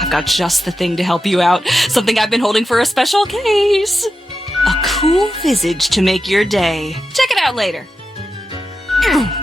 I've I've got just the thing to help you out. Something I've been holding for a special case. A cool visage to make your day. Check it out later.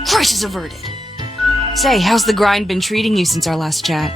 Crisis averted. Say, how's the grind been treating you since our last chat?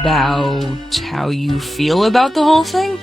About how you feel about the whole thing?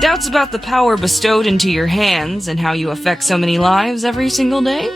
Doubts about the power bestowed into your hands and how you affect so many lives every single day?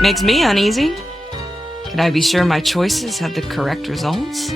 Makes me uneasy. Can I be sure my choices had the correct results?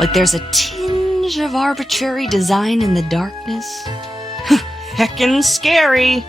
Like there's a tinge of arbitrary design in the darkness? Heckin' scary!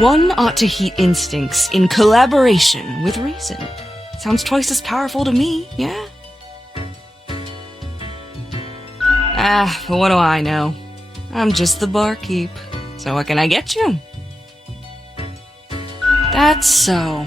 One ought to heed instincts in collaboration with reason. Sounds twice as powerful to me, yeah? But what do I know? I'm just the barkeep. So what can I get you? That's so.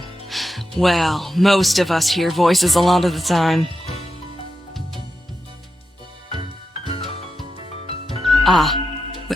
Well, most of us hear voices a lot of the time.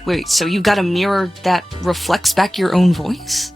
Wait, so you got a mirror that reflects back your own voice?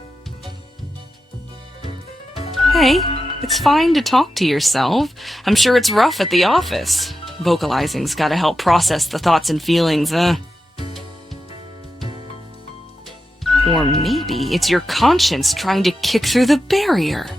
Hey, it's fine to talk to yourself. I'm sure it's rough at the office. Vocalizing's gotta help process the thoughts and feelings, Or maybe it's your conscience trying to kick through the barrier.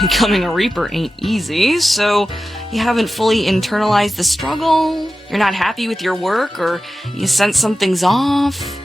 Becoming a Reaper ain't easy, so you haven't fully internalized the struggle, you're not happy with your work, or you sense something's off.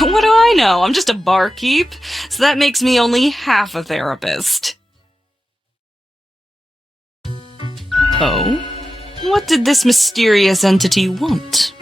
What do I know? I'm just a barkeep, so that makes me only half a therapist. Oh? What did this mysterious entity want?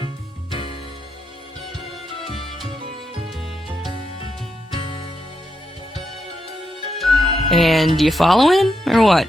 And you following, or what?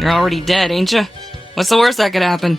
You're already dead, ain't you? What's the worst that could happen?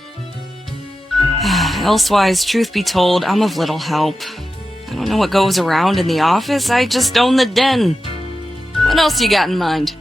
Elsewise, truth be told, I'm of little help. I don't know what goes around in the office, I just own the den. What else you got in mind?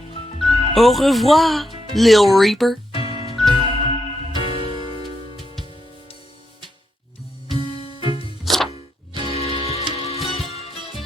Au revoir, Lil Reaper.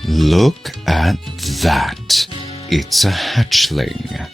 Look at that. It's a hatchling.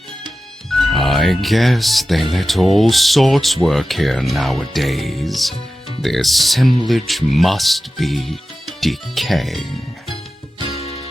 I guess they let all sorts work here nowadays. The assemblage must be decaying.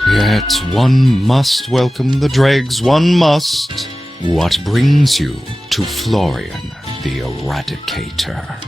Yet one must welcome the dregs, one must. What brings you to Florian, the Eradicator?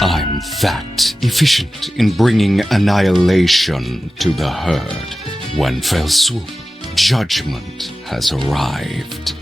I'm that efficient in bringing annihilation to the herd. One fell swoop, judgment has arrived.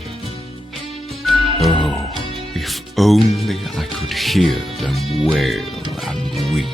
Oh, if only I could hear them wail and weep,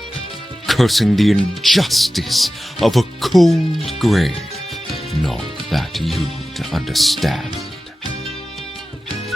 cursing the injustice of a cold grave. Not that you'd understand.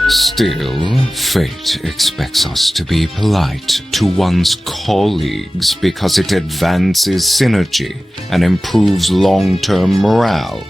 Still, fate expects us to be polite to one's colleagues because it advances synergy and improves long-term morale.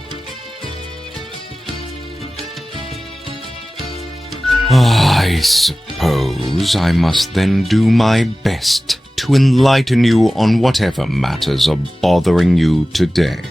I suppose I must then do my best to enlighten you on whatever matters are bothering you today.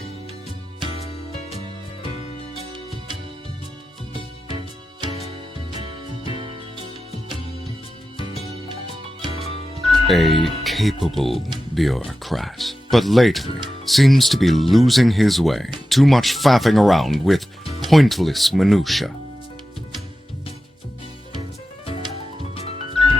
A capable bureaucrat, but lately seems to be losing his way, too much faffing around with pointless minutiae.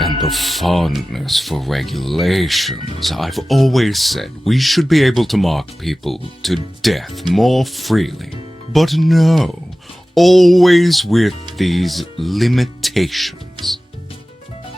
And the fondness for regulations. I've always said we should be able to mark people to death more freely. But no, always with these limitations.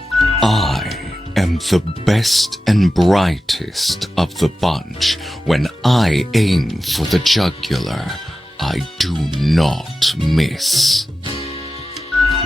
I am the best and brightest of the bunch. When I aim for the jugular, I do not miss.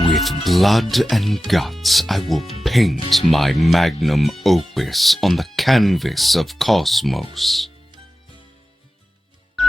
With blood and guts, I will paint my magnum opus on the canvas of cosmos.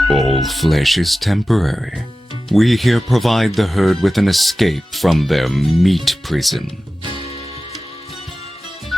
All flesh is temporary. We here provide the herd with an escape from their meat prison.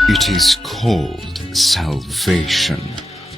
It is called salvation,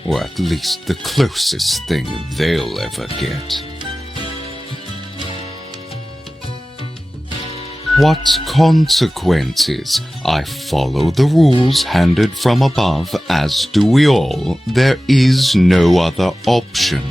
or at least the closest thing they'll ever get. What consequences? I follow the rules handed from above, as do we all. There is no other option.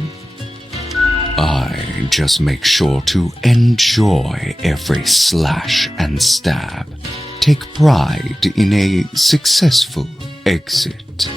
I just make sure to enjoy every slash and stab. Take pride in a successful exit.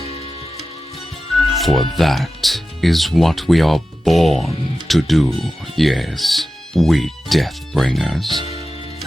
For that is what we are born to do, yes, we Deathbringers.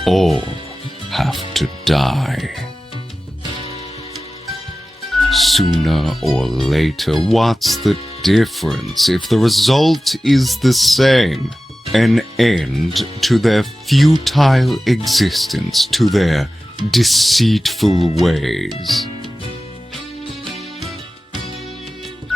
All have to die. Sooner or later, what's the difference if the result is the same? An end to their futile existence, to their deceitful ways.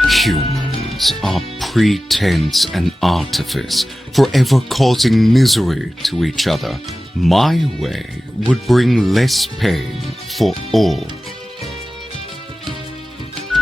Humans are pretense and artifice, forever causing misery to each other. My way would bring less pain for all.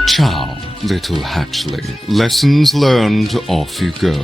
Ciao, little hatchling. Lessons learned, off you go.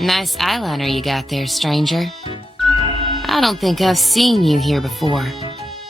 Nice eyeliner you got there, stranger. I don't think I've seen you here before.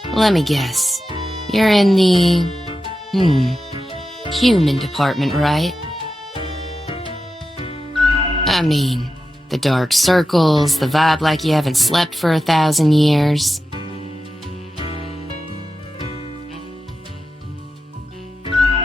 Let me guess. You're in the... human department, right? I mean, the dark circles, the vibe like you haven't slept for 1,000 years.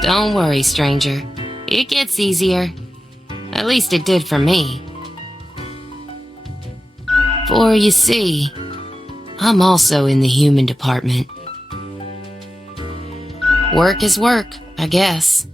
Don't worry, stranger. It gets easier. At least it did for me. For you see, I'm also in the human department. Work is work, I guess.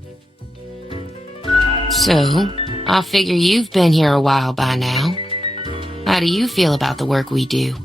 So, I figure you've been here a while by now. How do you feel about the work we do?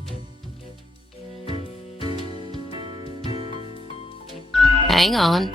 Hang on.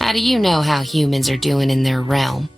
How do you know how humans are doing in their realm?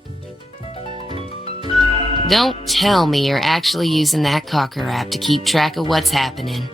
Don't tell me you're actually using that Cocker app to keep track of what's happening.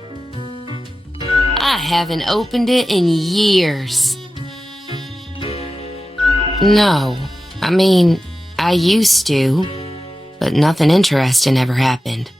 I haven't opened it in years. No, I mean, I used to, but nothing interesting ever happened.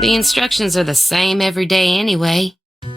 The instructions are the same every day anyway.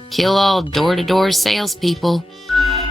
Kill all door-to-door salespeople.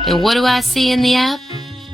And what do I see in the app?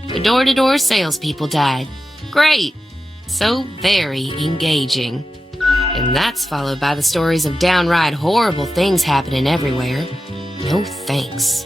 The door-to-door salespeople died. Great! So very engaging. And that's followed by the stories of downright horrible things happening everywhere. No thanks.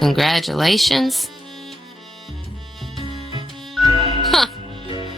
Congratulations? Huh,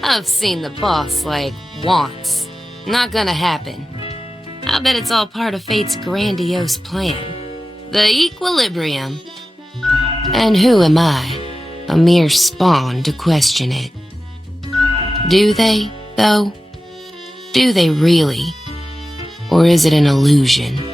I've seen the boss, like, once. Not gonna happen. I bet it's all part of Fate's grandiose plan. The Equilibrium. And who am I? A mere spawn to question it. Do they, though? Do they really? Or is it an illusion?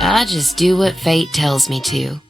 I just do what fate tells me to.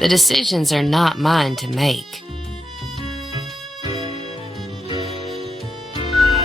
The decisions are not mine to make.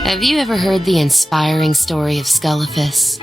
Have you ever heard the inspiring story of Scullifus?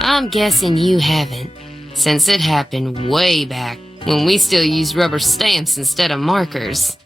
I'm guessing you haven't, since it happened way back when we still used rubber stamps instead of markers.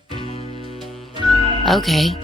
Okay,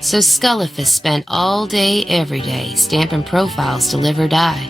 so Scullifus spent all day every day stamping profiles to live or die.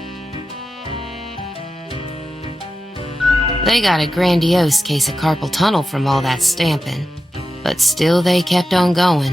They got a grandiose case of carpal tunnel from all that stamping, but still they kept on going.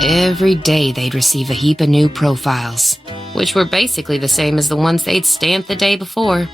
Every day they'd receive a heap of new profiles, which were basically the same as the ones they'd stamped the day before.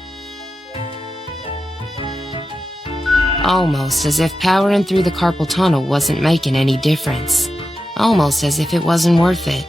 Almost as if powering through the carpal tunnel wasn't making any difference. Almost as if it wasn't worth it.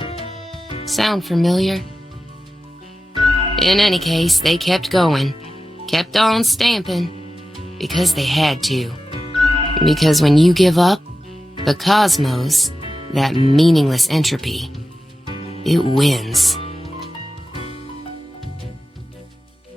Sound familiar? In any case, they kept going. Kept on stamping. Because they had to. Because when you give up, the cosmos, that meaningless entropy, it wins.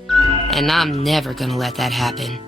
And I'm never gonna let that happen.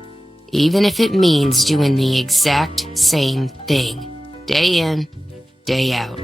Even if it means doing the exact same thing. Day in, day out.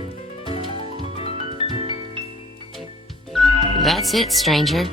That's it, stranger.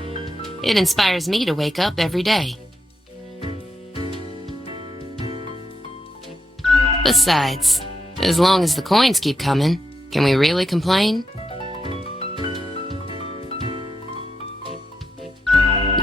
It inspires me to wake up every day. Besides, as long as the coins keep coming, can we really complain?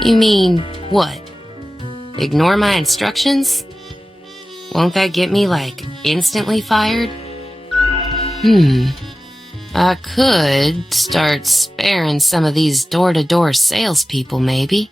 You mean, what? Ignore my instructions? Won't that get me, instantly fired? I could start sparing some of these door-to-door salespeople, maybe.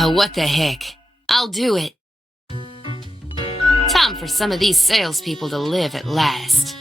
What the heck. I'll do it. Time for some of these salespeople to live at last.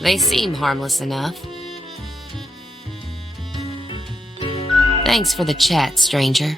They seem harmless enough. Thanks for the chat, stranger.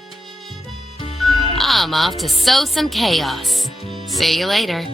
I'm off to sow some chaos. See you later.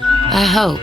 I hope.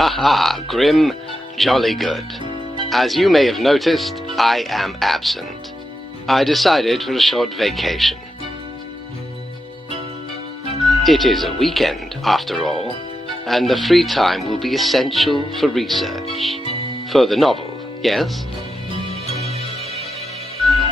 Haha, Grim, jolly good. As you may have noticed, I am absent. I decided for a short vacation. It is a weekend, after all, and the free time will be essential for research. For the novel, yes?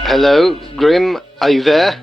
Hello, Grim, are you there?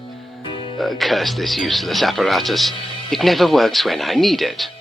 Curse this useless apparatus. It never works when I need it.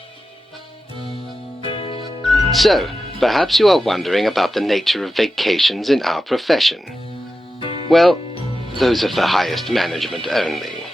So, perhaps you are wondering about the nature of vacations in our profession. Well, those are for highest management only.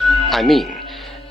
I mean,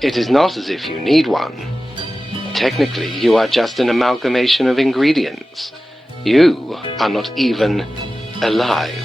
it is not as if you need one. Technically, you are just an amalgamation of ingredients. You are not even alive.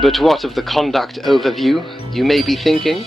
But what of the conduct overview, you may be thinking?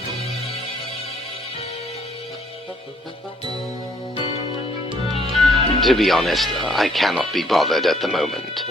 To be honest, I cannot be bothered at the moment.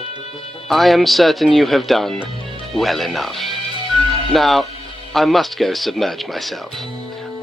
I am certain you have done well enough. Now, I must go submerge myself.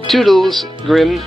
Toodles, Grim.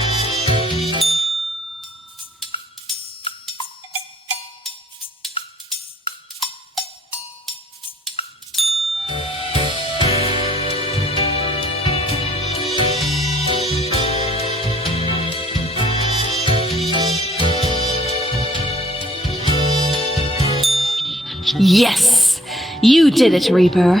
Yes! You did it, Reaper.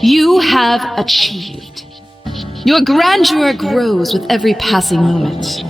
You have achieved. Your grandeur grows with every passing moment.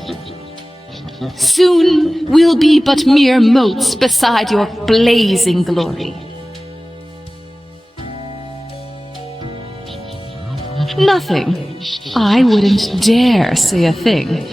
Soon we'll be but mere motes beside your blazing glory. Nothing. I wouldn't dare say a thing,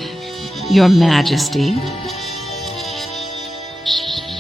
Your Majesty.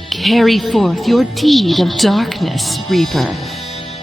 Carry forth your deed of darkness, Reaper.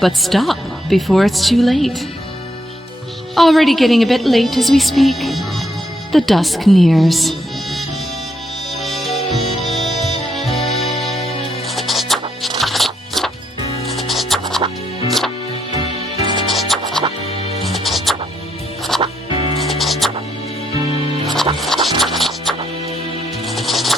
But stop before it's too late. Already getting a bit late as we speak. The dusk nears.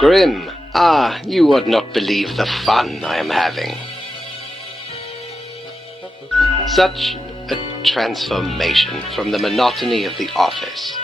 Grim, you would not believe the fun I am having. Such a transformation from the monotony of the office.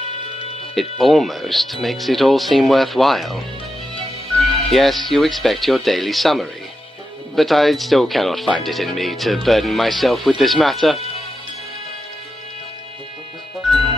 It almost makes it all seem worthwhile. Yes, you expect your daily summary, but I still cannot find it in me to burden myself with this matter.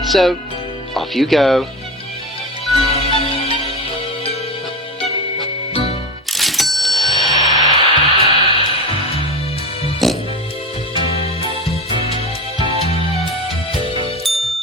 So, off you go.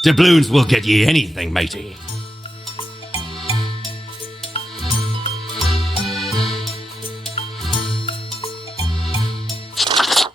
Doubloons will get ye anything, matey.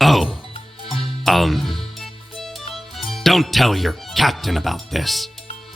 Oh, don't tell your captain about this.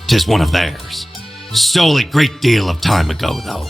'Tis one of theirs. Stole a great deal of time ago, though.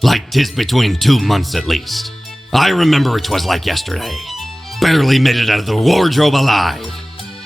Like 'tis between 2 months at least. I remember it was like yesterday. Barely made it out of the wardrobe alive.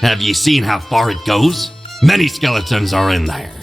Have ye seen how far it goes? Many skeletons are in there.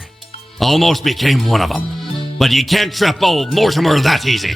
Almost became one of them. But you can't trap old Mortimer that easy.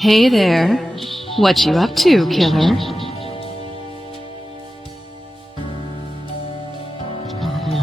Hey there. What you up to, killer?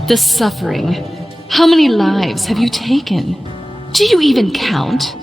The suffering. How many lives have you taken? Do you even count?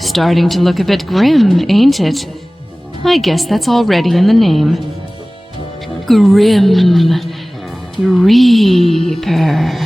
Starting to look a bit grim, ain't it? I guess that's already in the name. Grim Reaper.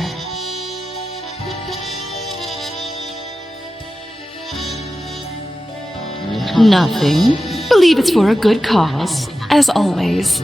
Nothing. Believe it's for a good cause, as always.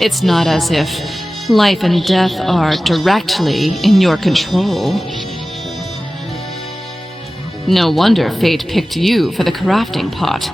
It's not as if life and death are directly in your control. No wonder fate picked you for the crafting pot.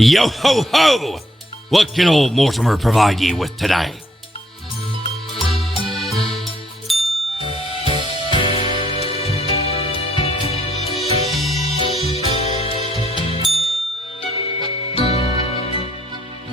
Yo ho ho! What can old Mortimer provide ye with today?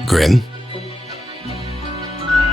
Grim?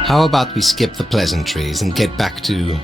How about we skip the pleasantries and get back to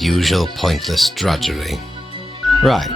usual pointless drudgery? Right.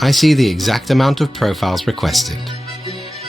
I see the exact amount of profiles requested.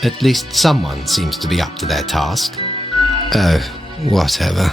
At least someone seems to be up to their task. Oh, whatever.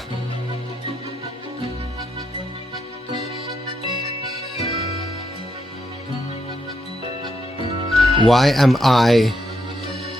Why am I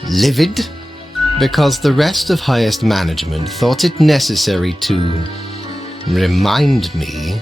livid? Because the rest of highest management thought it necessary to remind me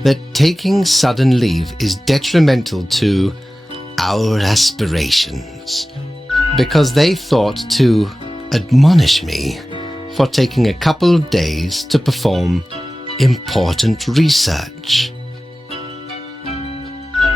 that taking sudden leave is detrimental to our aspirations. Because they thought to admonish me for taking a couple of days to perform important research.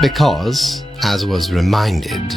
Because, as was reminded,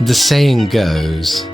the saying goes,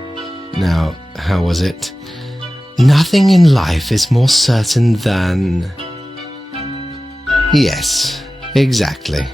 now, how was it? Nothing in life is more certain than... Yes, exactly.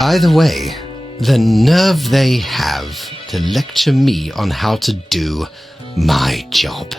Either way, the nerve they have to lecture me on how to do my job.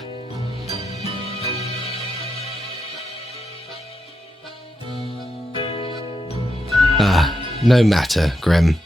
No matter, Grim.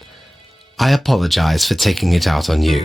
I apologize for taking it out on you.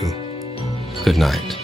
Good night.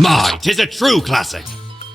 My, 'tis a true classic.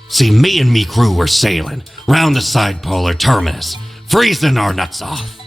See, me and me crew were sailing round the side polar terminus, freezing our nuts off.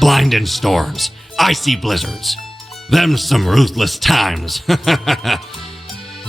Blinding storms, icy blizzards. Them's some ruthless times.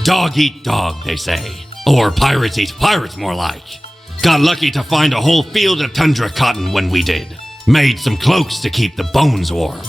Dog eat dog, they say. Or pirates eat pirates, more like. Got lucky to find a whole field of tundra cotton when we did. Made some cloaks to keep the bones warm.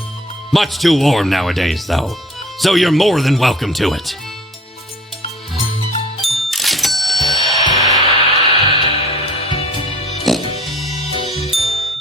Much too warm nowadays, though. So you're more than welcome to it.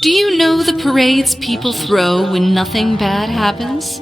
Do you know the parades people throw when nothing bad happens?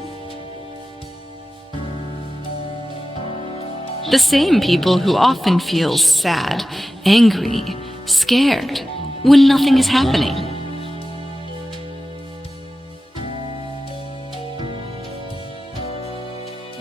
The same people who often feel sad, angry, scared when nothing is happening.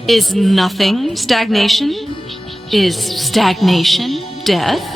Is nothing stagnation? Is stagnation death?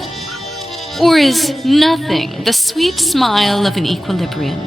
Or is nothing the sweet smile of an equilibrium?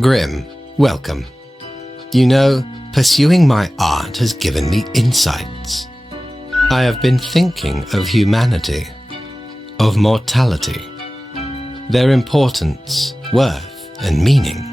Grim, welcome. You know, pursuing my art has given me insights. I have been thinking of humanity, of mortality, their importance, worth, and meaning.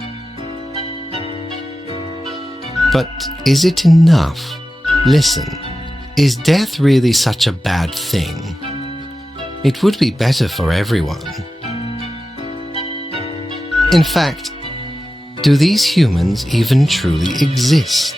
But is it enough? Listen, is death really such a bad thing? It would be better for everyone. In fact, do these humans even truly exist?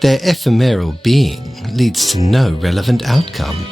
Their ephemeral being leads to no relevant outcome.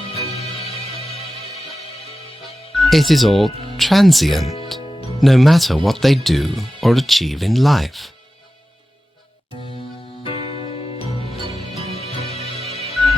It is all transient, no matter what they do or achieve in life.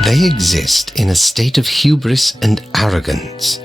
They exist in a state of hubris and arrogance,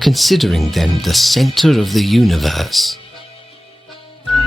considering them the center of the universe.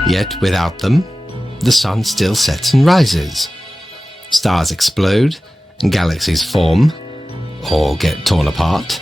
Yet without them, the sun still sets and rises. Stars explode, galaxies form, or get torn apart.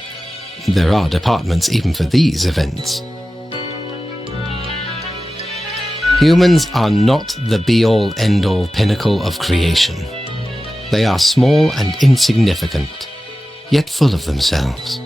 There are departments even for these events. Humans are not the be-all, end-all pinnacle of creation. They are small and insignificant, yet full of themselves.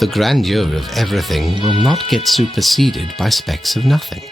The grandeur of everything will not get superseded by specks of nothing.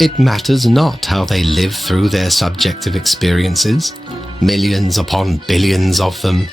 It matters not how they live through their subjective experiences, millions upon billions of them,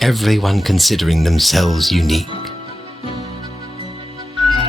everyone considering themselves unique.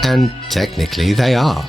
And technically they are,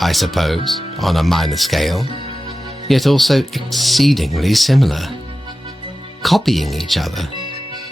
I suppose, on a minor scale, yet also exceedingly similar, copying each other,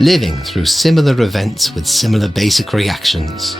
living through similar events with similar basic reactions.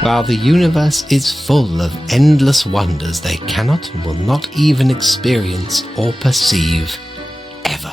While the universe is full of endless wonders they cannot and will not even experience or perceive, ever.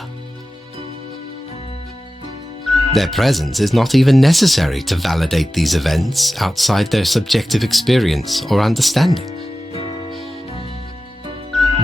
Their presence is not even necessary to validate these events outside their subjective experience or understanding.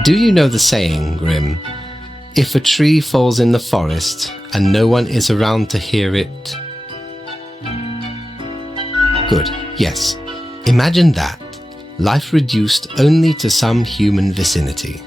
Do you know the saying, Grim, if a tree falls in the forest and no one is around to hear it? Good. Yes, imagine that, life reduced only to some human vicinity.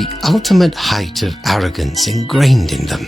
the ultimate height of arrogance ingrained in them,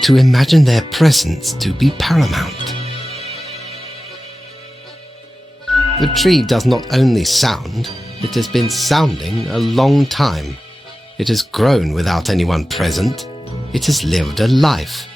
to imagine their presence to be paramount. The tree does not only sound, it has been sounding a long time. It has grown without anyone present. It has lived a life.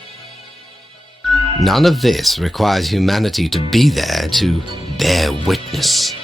None of this requires humanity to be there to bear witness.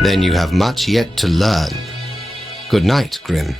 Then you have much yet to learn. Good night, Grim.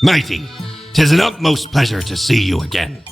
Mighty, 'tis an utmost pleasure to see you again.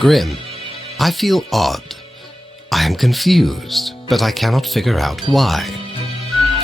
Grim, I feel odd. I am confused, but I cannot figure out why.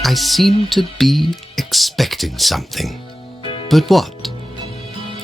I seem to be expecting something. But what?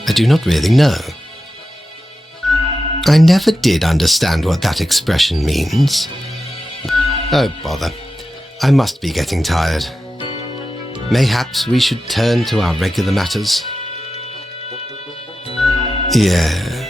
I do not really know. I never did understand what that expression means. Oh, bother. I must be getting tired. Mayhaps we should turn to our regular matters. Yeah.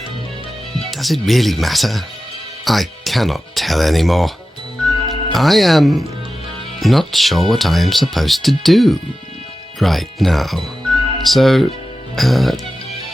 Does it really matter? I cannot tell anymore. I am not sure what I am supposed to do right now. So,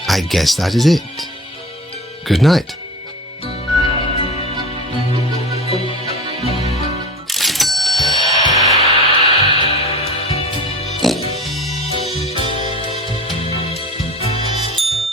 I guess that is it. Good night.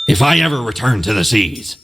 If I ever return to the seas,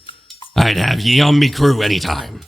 I'd have ye on me crew anytime.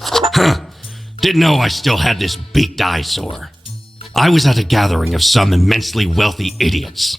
Huh. Didn't know I still had this beaked eyesore. I was at a gathering of some immensely wealthy idiots,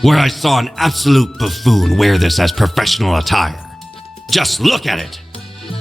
where I saw an absolute buffoon wear this as professional attire. Just look at it!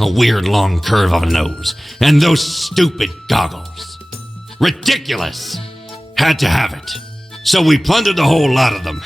A weird long curve of a nose, and those stupid goggles. Ridiculous! Had to have it. So we plundered the whole lot of them.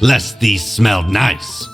Lest these smelled nice,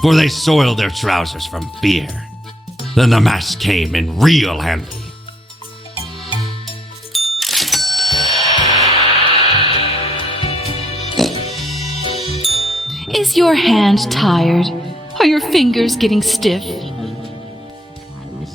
for they soiled their trousers from beer. Then the mask came in real handy. Is your hand tired? Are your fingers getting stiff?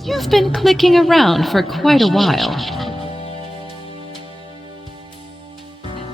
You've been clicking around for quite a while.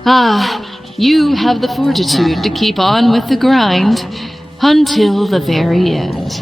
Ah, you have the fortitude to keep on with the grind until the very end.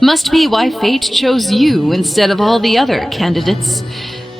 Must be why fate chose you instead of all the other candidates.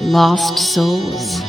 lost souls.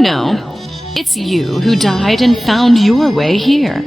No. It's you who died and found your way here.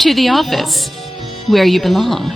To the office, where you belong.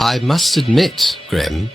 I must admit, Grim,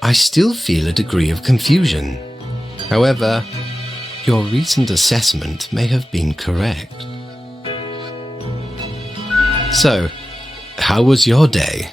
I still feel a degree of confusion. However, your recent assessment may have been correct. So, how was your day?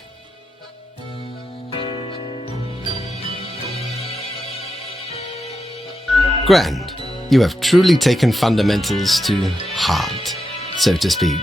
Grand. You have truly taken fundamentals to heart, so to speak.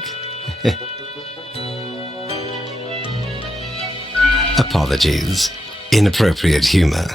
Apologies. Inappropriate humor.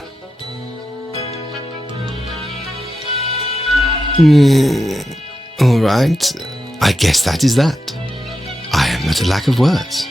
All right. I guess that is that. I am at a lack of words.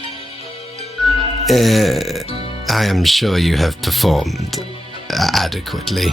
I am sure you have performed adequately.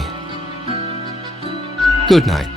Good night.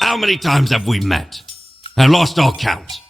How many times have we met? I lost all count.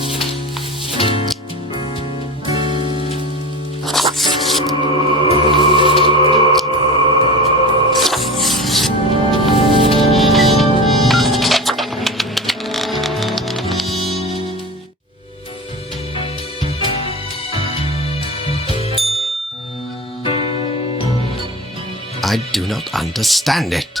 I do not understand it.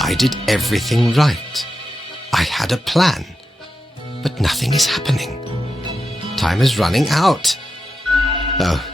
I did everything right. I had a plan. But nothing is happening. Time is running out. Oh,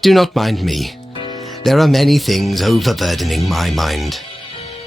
do not mind me. There are many things overburdening my mind.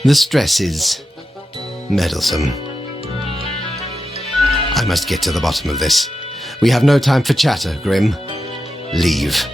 The stress is meddlesome. I must get to the bottom of this. We have no time for chatter, Grim. Leave.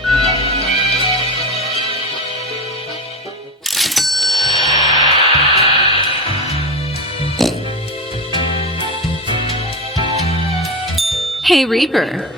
Hey, Reaper.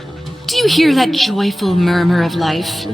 Do you hear that joyful murmur of life?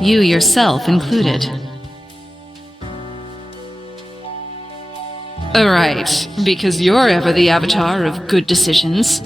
You yourself included. Right, because you're ever the avatar of good decisions.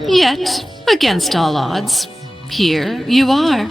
Yet, against all odds, here you are.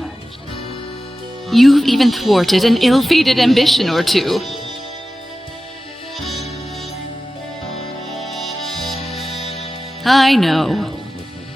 You've even thwarted an ill-fated ambition or two. I know.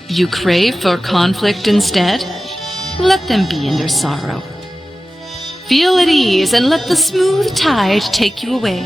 You crave for conflict instead? Let them be in their sorrow. Feel at ease and let the smooth tide take you away.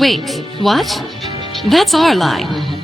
Wait, what? That's our line.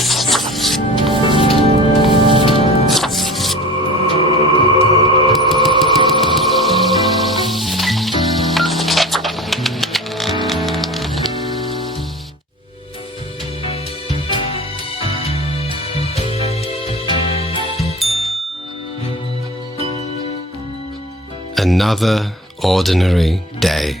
Another ordinary day.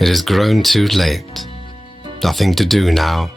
It has grown too late. Nothing to do now.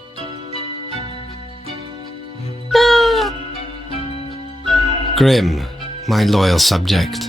Grim, my loyal subject.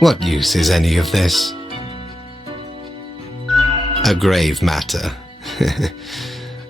What use is any of this? A grave matter.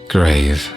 Grave.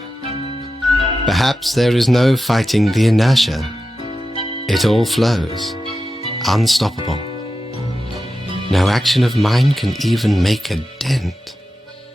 Perhaps there is no fighting the inertia. It all flows. Unstoppable. No action of mine can even make a dent.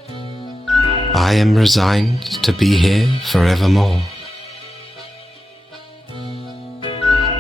I am resigned to be here forevermore.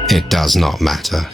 It does not matter.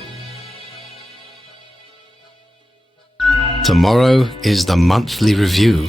Tomorrow is the monthly review,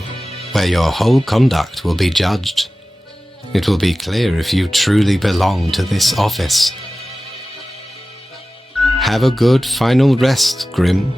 where your whole conduct will be judged. It will be clear if you truly belong to this office. Have a good final rest, Grim.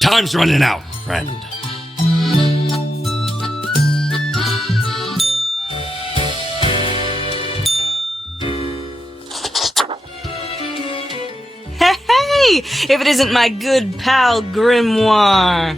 Time's running out, friend. if it isn't my good pal Grimoire.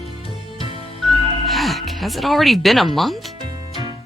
Heck, has it already been a month?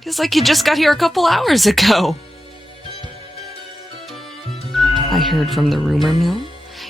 Feels like you just got here a couple hours ago. I heard from the rumor mill.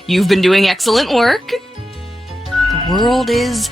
You've been doing excellent work. The world is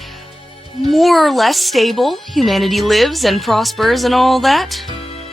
more or less stable. Humanity lives and prospers and all that.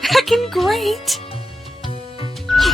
Heckin' great.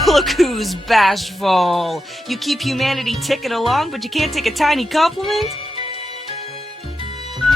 Look who's bashful. You keep humanity ticking along, but you can't take a tiny compliment?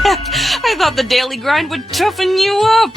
Heck, I thought the daily grind would toughen you up.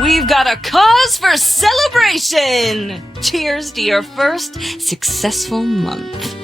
We've got a cause for celebration! Cheers to your first successful month.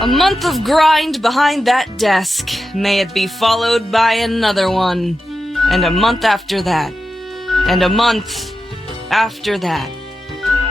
A month of grind behind that desk. May it be followed by another one. And a month after that. And a month after that.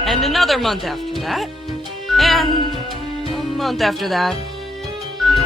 And another month after that. And a month after that.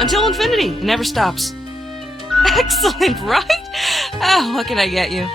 Until infinity. It never stops. Excellent, right? Oh, what can I get you?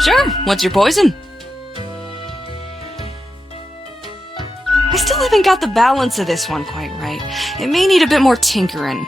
Sure, what's your poison? I still haven't got the balance of this one quite right. It may need a bit more tinkering.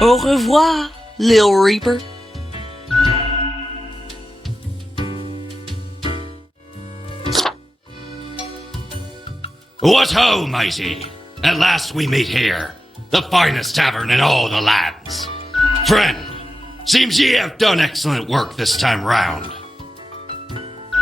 Au revoir, Lil Reaper. What ho, matey! At last we meet here, the finest tavern in all the lands. Friend, seems ye have done excellent work this time round.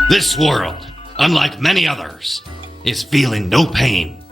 This world, unlike many others, is feeling no pain,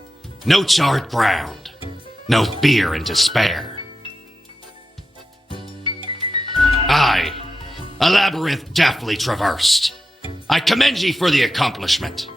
no charred ground, no fear and despair. Aye, a labyrinth deftly traversed. I commend ye for the accomplishment.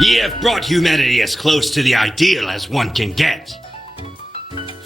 Ye have brought humanity as close to the ideal as one can get.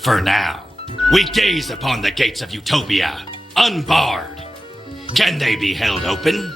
For now, we gaze upon the gates of utopia, unbarred. Can they be held open?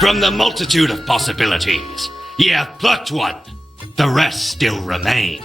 From the multitude of possibilities, ye have plucked one. The rest still remain.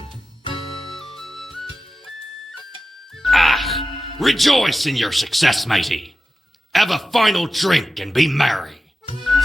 Ah, rejoice in your success, matey. Have a final drink and be merry.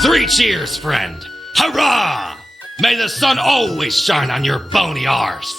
3 cheers, friend. Hurrah! May the sun always shine on your bony arse.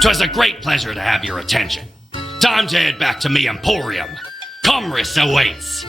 'Twas a great pleasure to have your attention. Time to head back to me Emporium. Commerce awaits.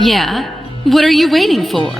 Yeah? What are you waiting for?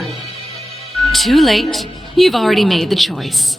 Too late. You've already made the choice.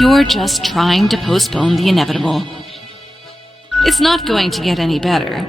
You're just trying to postpone the inevitable. It's not going to get any better.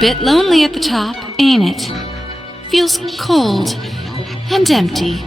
Bit lonely at the top, ain't it? Feels cold and empty.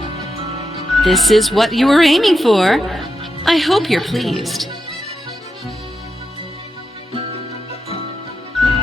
This is what you were aiming for. I hope you're pleased.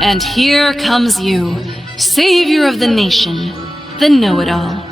And here comes you, savior of the nation, the know-it-all.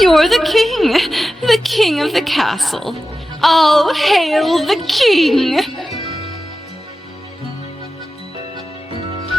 You're the king of the castle. All hail the king!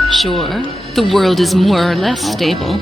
Sure, the world is more or less stable.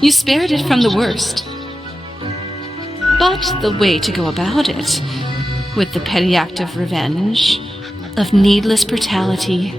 You spared it from the worst. But the way to go about it, with the petty act of revenge, of needless brutality.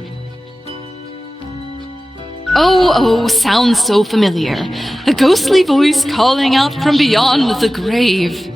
Oh, sounds so familiar. A ghostly voice calling out from beyond the grave.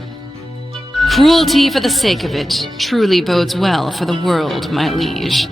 Cruelty for the sake of it truly bodes well for the world, my liege.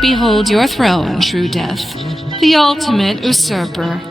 Behold your throne, true death, the ultimate usurper.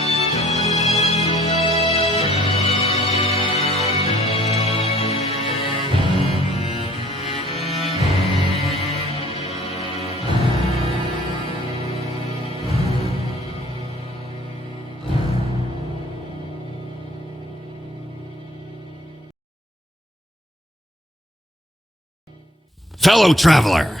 Fellow traveler,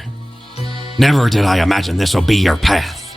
never did I imagine this would be your path.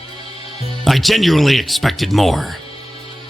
I genuinely expected more.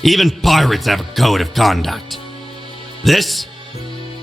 Even pirates have a code of conduct. This,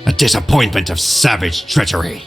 a disappointment of savage treachery.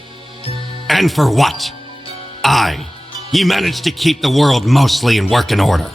And for what? You managed to keep the world mostly in working order,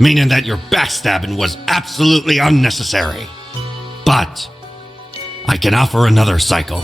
meaning that your backstabbing was absolutely unnecessary. But I can offer another cycle.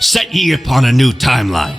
Set ye upon a new timeline,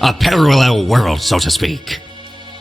a parallel world, so to speak.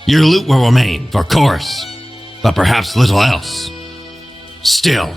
Your loot will remain, of course, but perhaps little else. Still,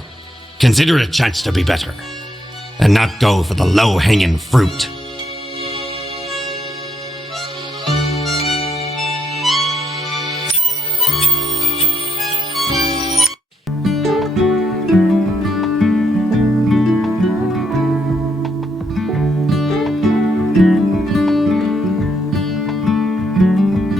consider it a chance to be better, and not go for the low-hanging fruit.